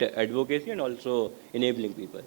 advocacy and also enabling people.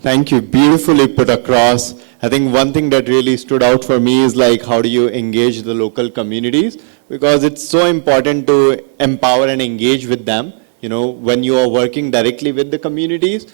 Thank you. Beautifully put across. I think one thing that really stood out for me is like how do you engage the local communities, because it's so important to empower and engage with them, you know, when you are working directly with the communities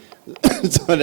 so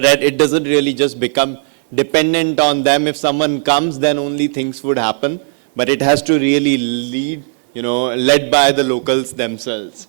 that it doesn't really just become dependent on them. If someone comes, then only things would happen, but it has to really lead, you know, led by the locals themselves.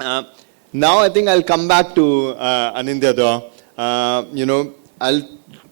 Now I think I'll come back to Anindya though. You know, I'll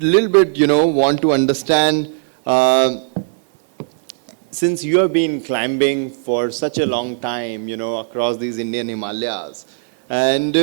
little bit, you know, want to understand, since you have been climbing for such a long time, you know, across these Indian Himalayas, and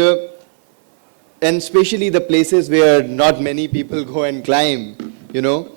especially the places where not many people go and climb, you know,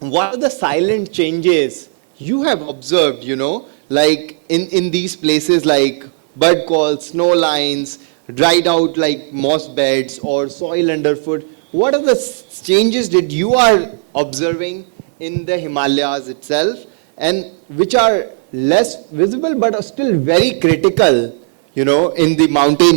what are the silent changes you have observed, you know, like in these places like bird calls, snow lines, dried out like moss beds or soil underfoot? What are the changes that you are observing in the Himalayas itself, and which are less visible but are still very critical, you know, in the mountain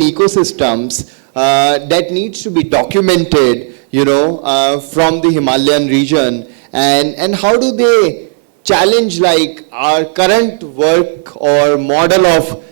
ecosystems that needs to be documented, you know, from the Himalayan region, and how do they challenge like our current work or model of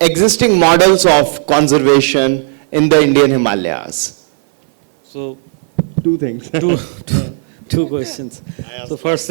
existing models of conservation in the Indian Himalayas? So, Two things. two questions. So first,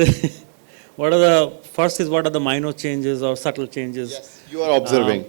what are the minor changes or subtle changes? Yes, you are observing.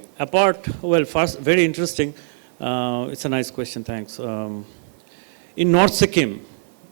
First, very interesting. It's a nice question, thanks. In North Sikkim,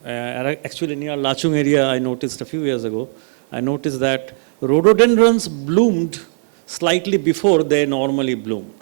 actually near Lachung area, I noticed a few years ago, I noticed that rhododendrons bloomed slightly before they normally bloomed.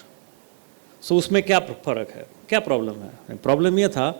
So उसमें क्या फर्क है? क्या problem है? Problem ये था,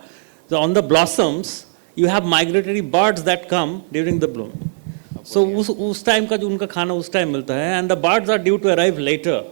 that on the blossoms, you have migratory birds that come during the bloom. So उस time का जो उनका खाना उस time मिलता है, and the birds are due to arrive later.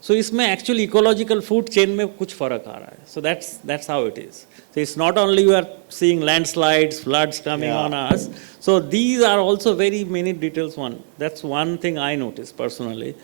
So इसमें actually ecological food chain में कुछ फर्क आ रहा है. So that's how it is. So it's not only you are seeing landslides, floods coming on us. So these are also very many details. That's one thing I noticed personally.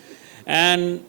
And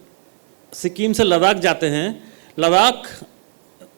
Sikkim से लद्दाख जाते हैं. Ladakh,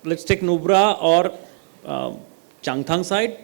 let's take Nubra or Changthang side,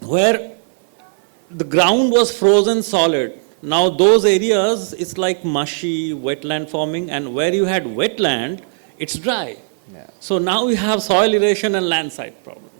where the ground was frozen solid Now those areas, it's like mushy wetland forming, and where you had wetland, it's dry. Yeah. So now we have soil erosion and landslide problem.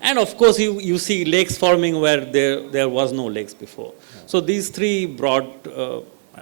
And of course, you see lakes forming where there was no lakes before. Yeah. So these three broad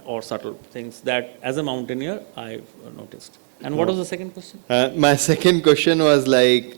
or subtle things that, as a mountaineer, I've noticed. And what was the second question? My second question was like,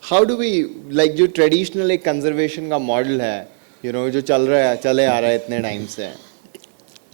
how do we, like जो traditional एक conservation का model है, you know, जो चले आ रहा है इतने time से.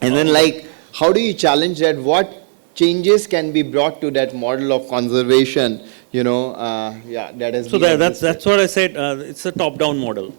And then like, how do you challenge that? What changes can be brought to that model of conservation? You know, that is. So that's what I said. It's a top-down model.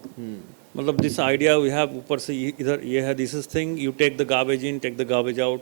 मतलब this idea we have ऊपर से इधर ये है, this is thing. You take the garbage in, take the garbage out,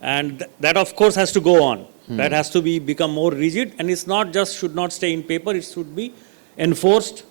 and that of course has to go on. That has to become more rigid, and it's not just should not stay in paper. It should be enforced,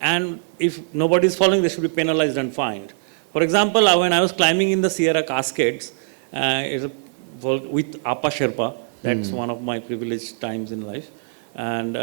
and if nobody is following, they should be penalized and fined. For example, when I was climbing in the Sierra Cascades, with Apa Sherpa, that's one of my privileged times in life, and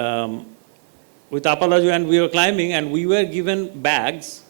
with Apa Laju, and we were climbing, and we were given bags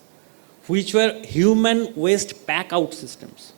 which were human waste pack-out systems.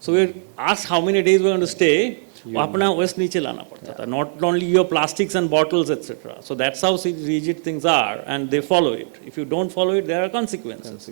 So we were asked how many days we were going to stay. अपना waste नीचे लाना पड़ता था. Not only your plastics and bottles, etc. So that's how rigid things are, and they follow it. If you don't follow it, there are consequences.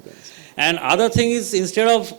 And other thing is, instead of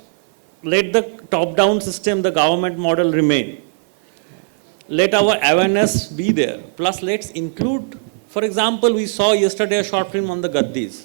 let the top-down system, the government model remain, let our awareness be there. Plus, let's include, for example, we saw yesterday a short film on the Gaddis.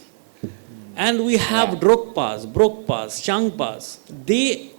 And we have Drokpas, Brokpas, Changpas. They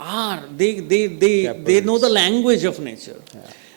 know the language of nature.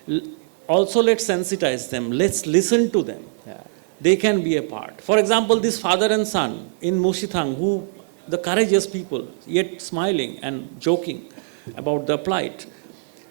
Yeah. Also, let's sensitize them. Let's listen to them. Yeah. They can be a part. For example, this father and son in Mushithang, who the courageous people, yet smiling and joking about the plight.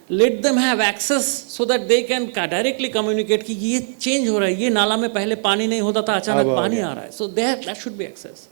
Let them have access so that they can directly communicate कि ये change हो रहा है, ये नाला में पहले पानी नहीं होता था, अचानक पानी आ रहा है. So that should be access.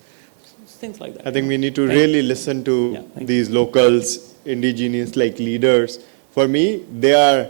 Things like that. I think we need to really listen to these locals, indigenous like leaders. For me, they are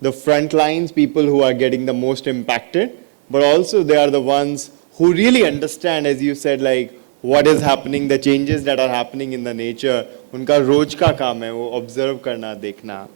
the front lines people who are getting the most impacted, but also they are the ones who really understand, as you said, like what is happening, the changes that are happening in the nature. उनका रोज का काम है वो observe करना, देखना.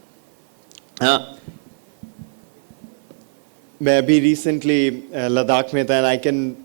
मैं अभी recently Ladakh में था, and I can,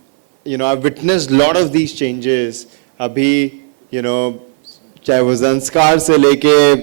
I've witnessed a lot of these changes. अभी, चाहे वो ज़ंस्कार से लेके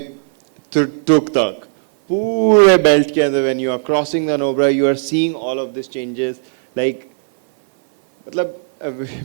तुर्क तक, पूरे बेल्ट के अंदर, when you are crossing the Nobra, you are seeing all of these changes. Like, मतलब,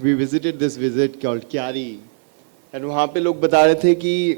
we visited this visit called Kyari, and वहाँ पे लोग बता रहे थे कि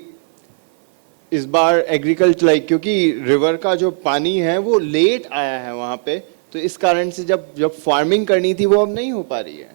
इस बार agriculture, like, क्योंकि river का जो पानी है वो late आया है वहाँ पे, तो इस कारण से जब farming करनी थी वो अब नहीं हो पा रही है,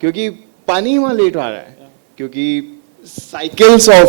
क्योंकि पानी वहाँ late आ रहा है. क्योंकि cycles of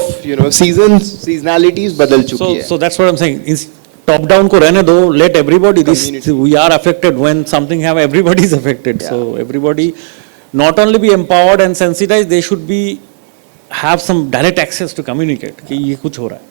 seasonalities बदल चुकी है. So that's what I'm saying. Is top down को रहने दो. Let everybody. We are affected when something have. Everybody is affected. Yeah. So everybody, not only be empowered and sensitized, they should have some direct access to communicate कि ये कुछ हो रहा है.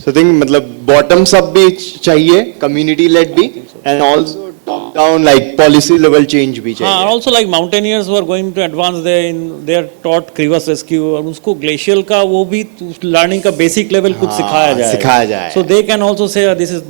So I think मतलब bottoms up भी चाहिए, community led भी, and also top down like policy level change भी चाहिए. Also like mountaineers who are going to advance they are taught crevasse rescue और उसको glacial का वो भी learning का basic level कुछ सिखाया जाए. So they can also say this is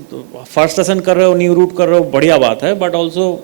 first lesson कर रहे हो, new route कर रहे हो, बढ़िया बात है, but also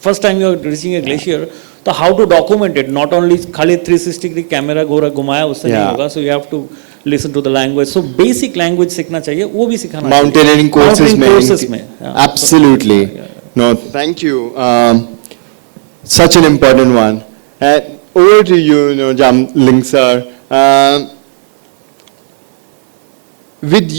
first time you are reaching a glacier, so how to document it? Not only खाली 360 degree camera घुमाया उससे नहीं होगा, so you have to listen to the language. So basic language सीखना चाहिए, वो भी सिखाना चाहिए. Mountaineering courses में. Absolutely. No, thank you. Such an important one. Over to you, Jamling sir.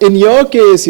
In your case,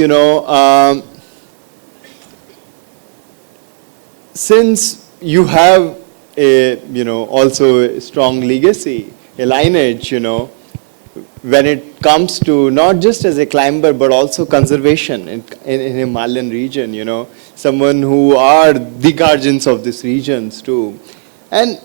since you have also a strong legacy, a lineage, when it comes to not just as a climber, but also conservation in Himalayan region, someone who are the guardians of these regions too. And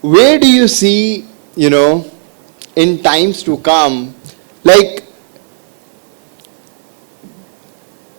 where do you see, in times to come, like,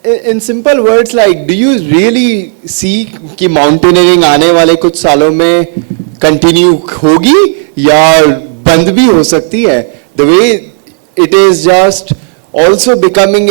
in simple words, like, do you really see कि mountaineering आने वाले कुछ सालों में continue होगी या बंद भी हो सकती है? The way it is just also becoming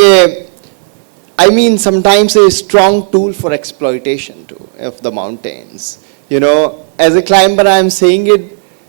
I mean, sometimes a strong tool for exploitation too, of the mountains. You know, as a climber, I'm saying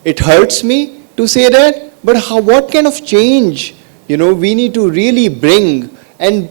it hurts me to say that, but what kind of change, we need to really bring and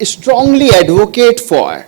strongly advocate for?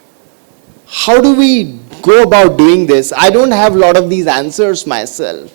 How do we go about doing this? I don't have a lot of these answers myself,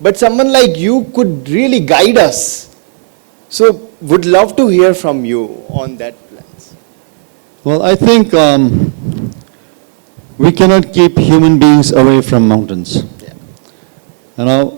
but someone like you could really guide us. So would love to hear from you on that plans. Well, I think we cannot keep human beings away from mountains. Yeah.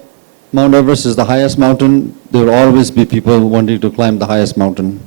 Mount Everest is the highest mountain. There will always be people wanting to climb the highest mountain.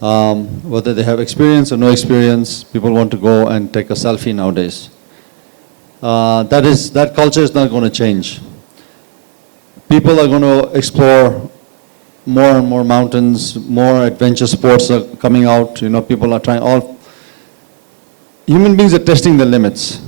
Whether they have experience or no experience, people want to go and take a selfie nowadays. That culture is not going to change. People are going to explore more and more mountains, more adventure sports are coming out, people are trying human beings are testing the limits,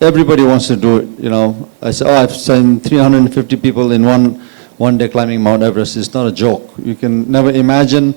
Everybody wants to do it, I say, I've seen 350 people in one day climbing Mount Everest. It's not a joke. You can never imagine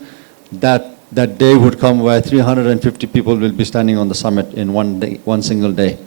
that day would come where 350 people will be standing on the summit in one day, one single day.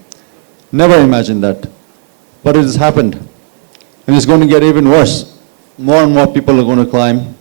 Never imagine that. But it has happened. And it's going to get even worse. More and more people are going to climb,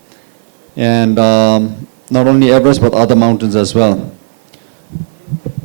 and not only Everest, but other mountains as well.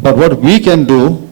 But what we can do,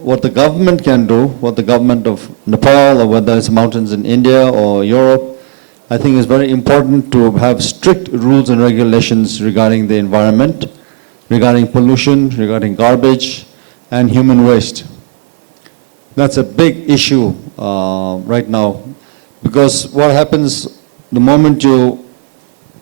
what the government can do, what the government of Nepal, or whether it's mountains in India or Europe, I think is very important to have strict rules and regulations regarding the environment, regarding pollution, regarding garbage, and human waste. That's a big issue right now, because what happens the moment you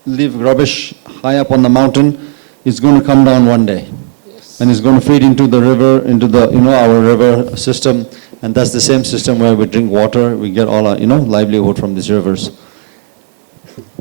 leave rubbish high up on the mountain, it's going to come down one day. Yes. And it's going to feed into the river, into the, our river system. And that's the same system where we drink water, we get all our, livelihood from these rivers.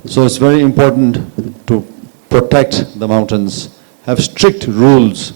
So it's very important to protect the mountains, have strict rules.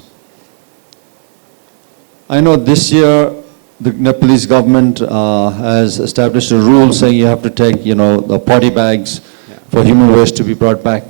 I know this year the Nepalese government has established a rule saying you have to take, the potty bags for human waste to be brought back.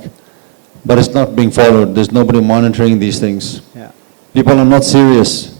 But it's not being followed. There's nobody monitoring these things. Yeah. People are not serious.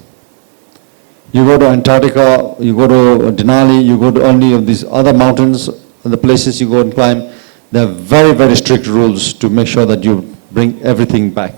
You go to Antarctica, you go to Denali, you go to any of these other mountains, the places you go and climb, there are very, very strict rules to make sure that you bring everything back.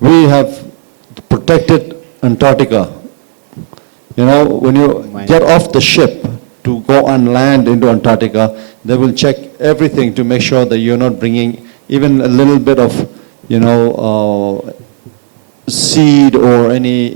We have protected Antarctica. When you get off the ship to go on land into Antarctica, they will check everything to make sure that you're not bringing even a little bit of, seed or any,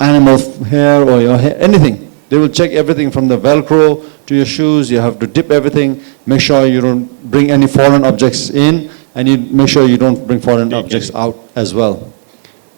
animal hair or your hair, anything. They will check everything from the Velcro to your shoes. You have to dip everything, make sure you don't bring any foreign objects in, and you make sure you don't bring foreign objects out as well.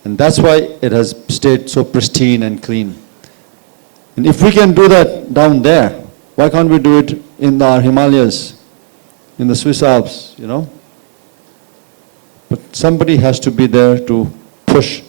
And that's why it has stayed so pristine and clean. And if we can do that down there, why can't we do it in our Himalayas, in the Swiss Alps, But somebody has to be there to push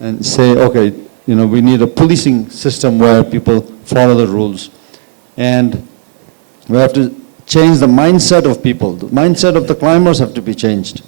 and say, okay, we need a policing system where people follow the rules. And we have to change the mindset of people. The mindset of the climbers have to be changed.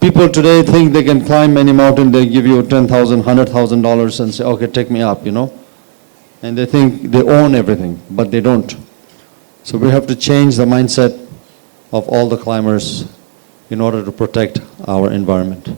People today think they can climb any mountain, they give you $10,000, $100,000 and say, okay, take me up, And they think they own everything, but they don't. So we have to change the mindset of all the climbers in order to protect our environment.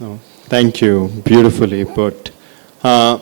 No, thank you. Beautifully put. I've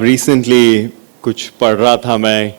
recently कुछ पढ़ रहा था मैं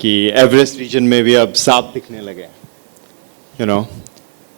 कि Everest reason में भी अब सांप दिखने लगे,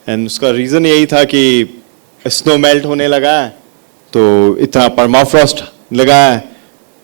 एंड उसका रीज़न यही था कि स्नो मेल्ट होने लगा है, तो इतना परमाफ्रॉस्ट लगा है,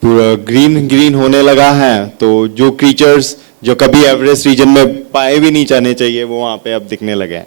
पूरा ग्रीन होने लगा है, तो जो क्रीचर्स जो कभी एवरेस्ट रीजन में पाए भी नहीं जाने चाहिए वो वहाँ पे अब दिखने लगे हैं.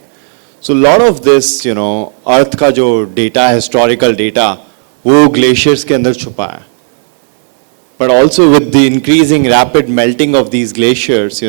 So lot of this earth का जो डेटा है, हिस्टोरिकल डेटा, वो ग्लेशियर्स के अंदर छुपा है. But also with the increasing rapid melting of these glaciers,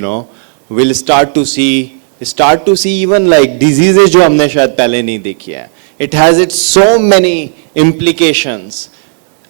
we'll start to see even like diseases जो हमने शायद पहले नहीं देखी है. It has its so many implications.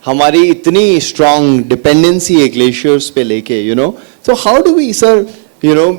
हमारी इतनी strong dependency है glaciers पे लेके, you know. So how do we, sir, you know,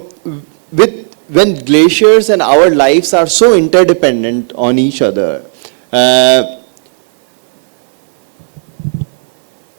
when glaciers and our lives are so interdependent on each other,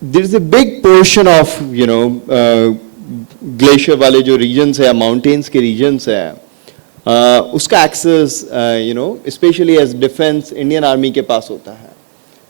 there is a big portion of, you know, glacier वाले जो regions है, mountains के regions है, उसका access, you know, especially as defense, Indian Army के पास होता है,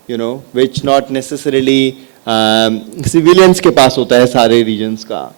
you know, which not necessarily civilians के पास होता है सारे regions का.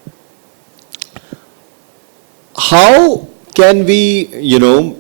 How can we, you know,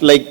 like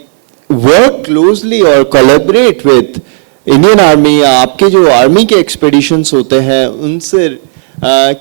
work closely or collaborate with Indian Army या आपके जो army के expeditions होते हैं उनसे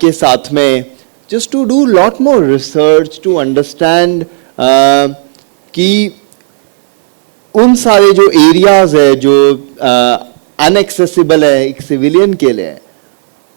के साथ में just to do lot more research to understand कि उन सारे जो areas है जो unaccessible है एक civilian के लिए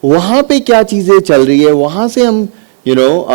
वहाँ पे क्या चीजें चल रही है वहाँ से हम you know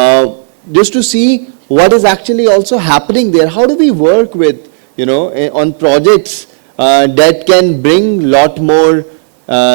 just to see what is actually also happening there. How do we work with, you know, on projects that can bring lot more,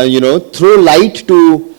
you know, throw light to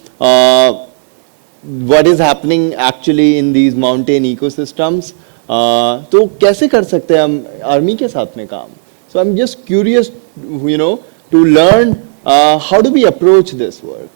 what is happening actually in these mountain ecosystems. तो कैसे कर सकते हैं हम army के साथ में काम? So I'm just curious, you know, to learn how do we approach this work?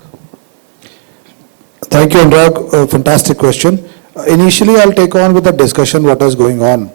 Thank you, Anurag. Fantastic question. Initially, I'll take on with the discussion what is going on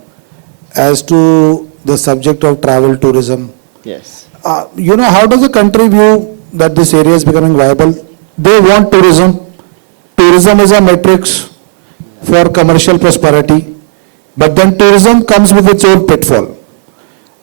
as to the subject of travel tourism. Yes. You know, how does a country view that this area is becoming viable? They want tourism. Tourism is a matrix for commercial prosperity, but then tourism comes with its own pitfall.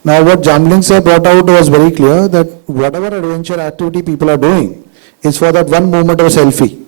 Now, what Jamling sir brought out was very clear that whatever adventure activity people are doing is for that one moment of selfie.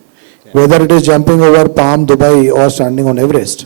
Whether it is jumping over Palm, Dubai or standing on Everest.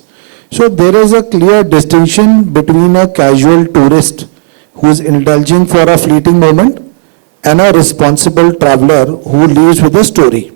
So there is a clear distinction between a casual tourist who is indulging for a fleeting moment and a responsible traveler who lives with a story.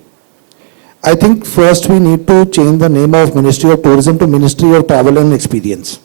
I think first we need to change the name of Ministry of Tourism to Ministry of Travel and Experience.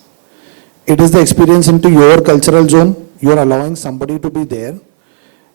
It is the experience into your cultural zone. You are allowing somebody to be there.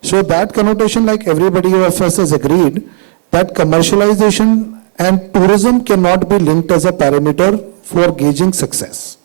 So that connotation, like everybody of us has agreed, that commercialization and tourism cannot be linked as a parameter for gauging success.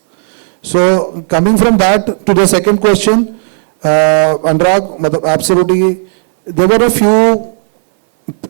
So coming from that to the second question, Anurag, absolutely, there were a few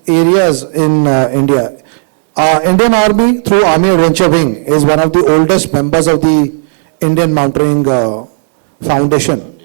areas in India. Indian Army through Army Adventure Wing is one of the oldest members of the Indian Mountaineering Foundation.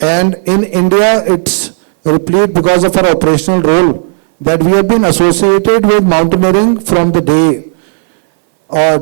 And in India, it's replete because of our operational role that we have been associated with mountaineering from the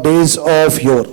days of yore.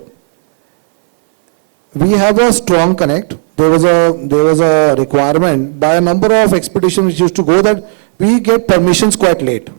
We have a strong connect. There was a requirement by a number of expeditions which used to go that we get permissions quite late.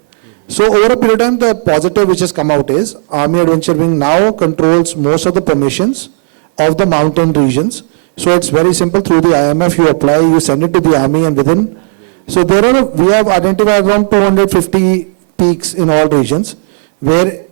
So over a period of time, the positive which has come out is Army Adventure Wing now controls most of the permissions of the mountain regions. So it's very simple. Through the IMF, you apply, you send it to the Army, and within. So we have identified around 250 peaks in all regions where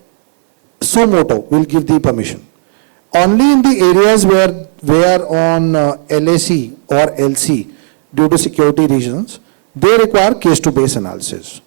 Sumoto will give the permission. Only in the areas where we are on LAC or LC due to security reasons, they require case-to-base analysis.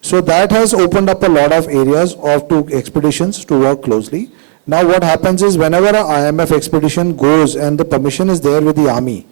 So that has opened up a lot of areas to expeditions to work closely. Now what happens is whenever an IMF expedition goes and the permission is there with the Army,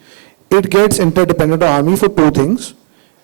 it gets interdependent on Army for two things: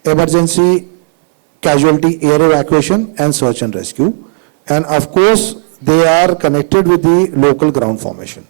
emergency casualty air evacuation and search and rescue. And of course, they are connected with the local ground formation.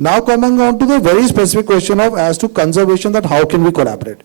Now coming on to the very specific question of as to conservation, that how can we collaborate?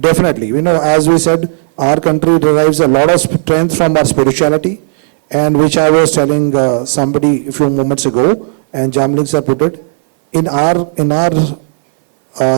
Definitely, as we said, our country derives a lot of strength from our spirituality, and which I was telling somebody a few moments ago, and Jamling sir put it, in our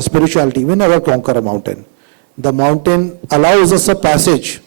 spirituality, we never conquer a mountain. The mountain allows us a passage.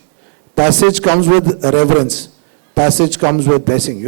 Passage comes with reverence. Passage comes with blessing,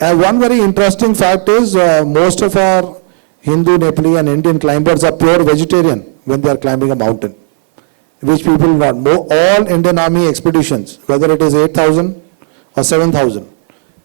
And one very interesting fact is most of our Hindu, Nepali and Indian climbers are pure vegetarian when they are climbing a mountain, which people not. All Indian Army expeditions, whether it is 8,000 or 7,000,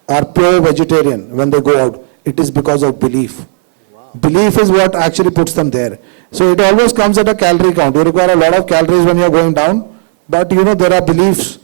are pure vegetarian when they go out. It is because of belief. Wow. Belief is what actually puts them there. So it always comes at a calorie count. You require a lot of calories when you are going down, but there are beliefs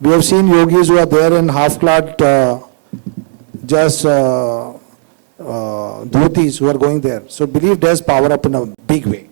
We have seen yogis who are there in half-clad, dhotis who are going there. So believe there's power up in a big way.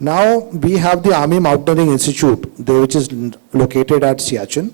Now we have the Army Mountaineering Institute, which is located at Siachen.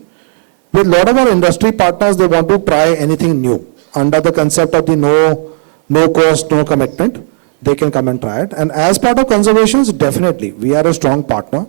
With a lot of our industry partners, they want to try anything new under the concept of the no cost, no commitment. They can come and try it. And as part of conservations, definitely, we are a strong partner.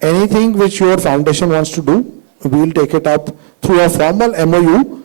Anything which your foundation wants to do, we will take it up through a formal MOU,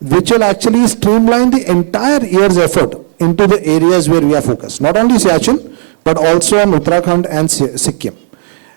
which will actually streamline the entire year's effort into the areas where we are focused. Not only Siachen, but also on Uttarakhand and Sikkim.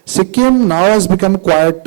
Sikkim now has become quite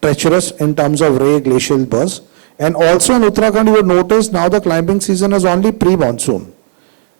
treacherous in terms of ray glacial bursts. And also in Uttarakhand, you will notice now the climbing season is only pre-monsoon.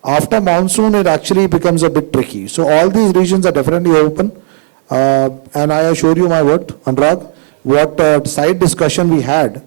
After monsoon, it actually becomes a bit tricky. So all these regions are definitely open. And I assure you my word, Anurag, what side discussion we had,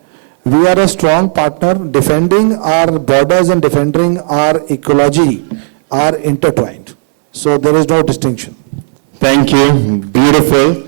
we are a strong partner. Defending our borders and defending our ecology are intertwined. So there is no distinction. Thank you. Beautiful.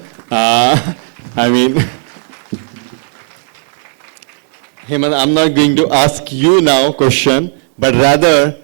Hemant, I'm not going to ask you now question, but rather,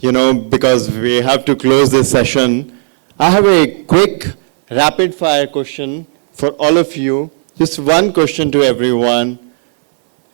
because we have to close this session, I have a quick rapid fire question for all of you. Just one question to everyone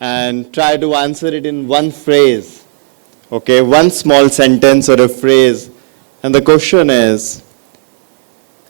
and try to answer it in one phrase. Okay, one small sentence or a phrase. And the question is,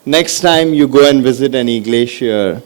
next time you go and visit any glacier,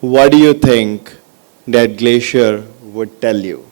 what do you think that glacier would tell you?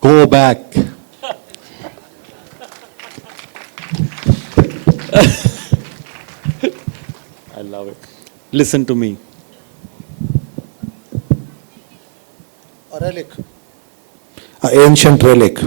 Go back. I love it. Listen to me. A relic. An ancient relic.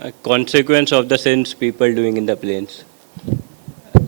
A consequence of the sins people doing in the plains.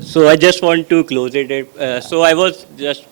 So I just want to close it. So I was just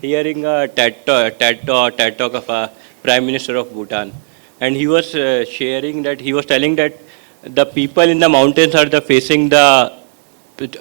hearing a TED talk of a Prime Minister of Bhutan, and he was sharing that he was telling that the people in the mountains are facing the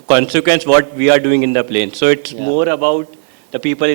consequence what we are doing in the plains. So it's more about the people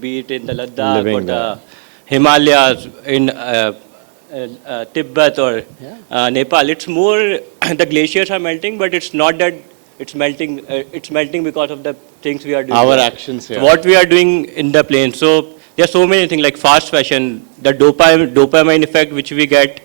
be it in the Ladakh or the Himalayas, in Tibet or Nepal. It's more the glaciers are melting, but it's not that it's melting. It's melting because of the things we are doing. Our actions here. So what we are doing in the plains. So there are so many things like fast fashion, the dopamine effect which we get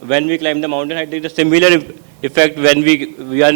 when we climb the mountain. I think the similar effect when we are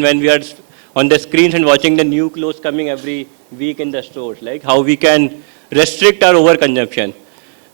on the screens and watching the new clothes coming every week in the stores. Like how we can restrict our overconsumption.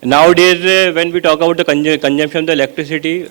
Nowadays, when we talk about the consumption of the electricity,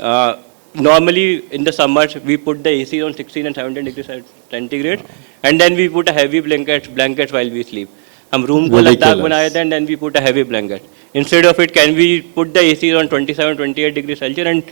normally in the summers we put the AC on 16 and 17 degrees centigrade, and then we put a heavy blankets while we sleep. हम room को लद्दाख बनाए थे and then we put a heavy blanket. Instead of it, can we put the AC on 27, 28 degrees Celsius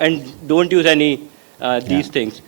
and don't use any these things.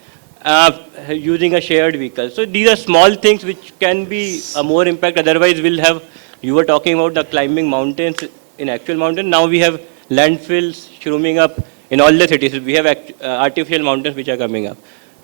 Using a shared vehicle. So these are small things which can be a more impact. Otherwise, we'll have. You were talking about the climbing mountains in actual mountain. Now we have landfills shrooming up in all the cities. We have artificial mountains which are coming up.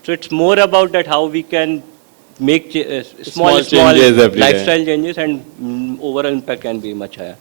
So it's more about that how we can make small lifestyle changes, and overall impact can be much higher.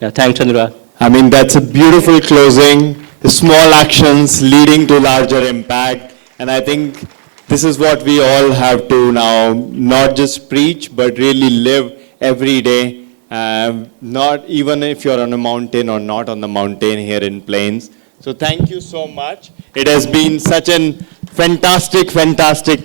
Yeah, thanks, Anurag. I mean, that's a beautiful closing. The small actions leading to larger impact. And I think this is what we all have to now not just preach, but really live every day. Not even if you're on a mountain or not on the mountain here in Plains. So thank you so much. It has been such a fantastic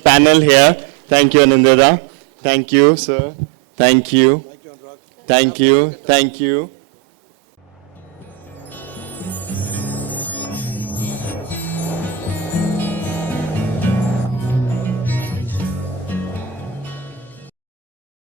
panel here. Thank you, Anindya. Thank you, sir. Thank you. Thank you, Anurag. Thank you.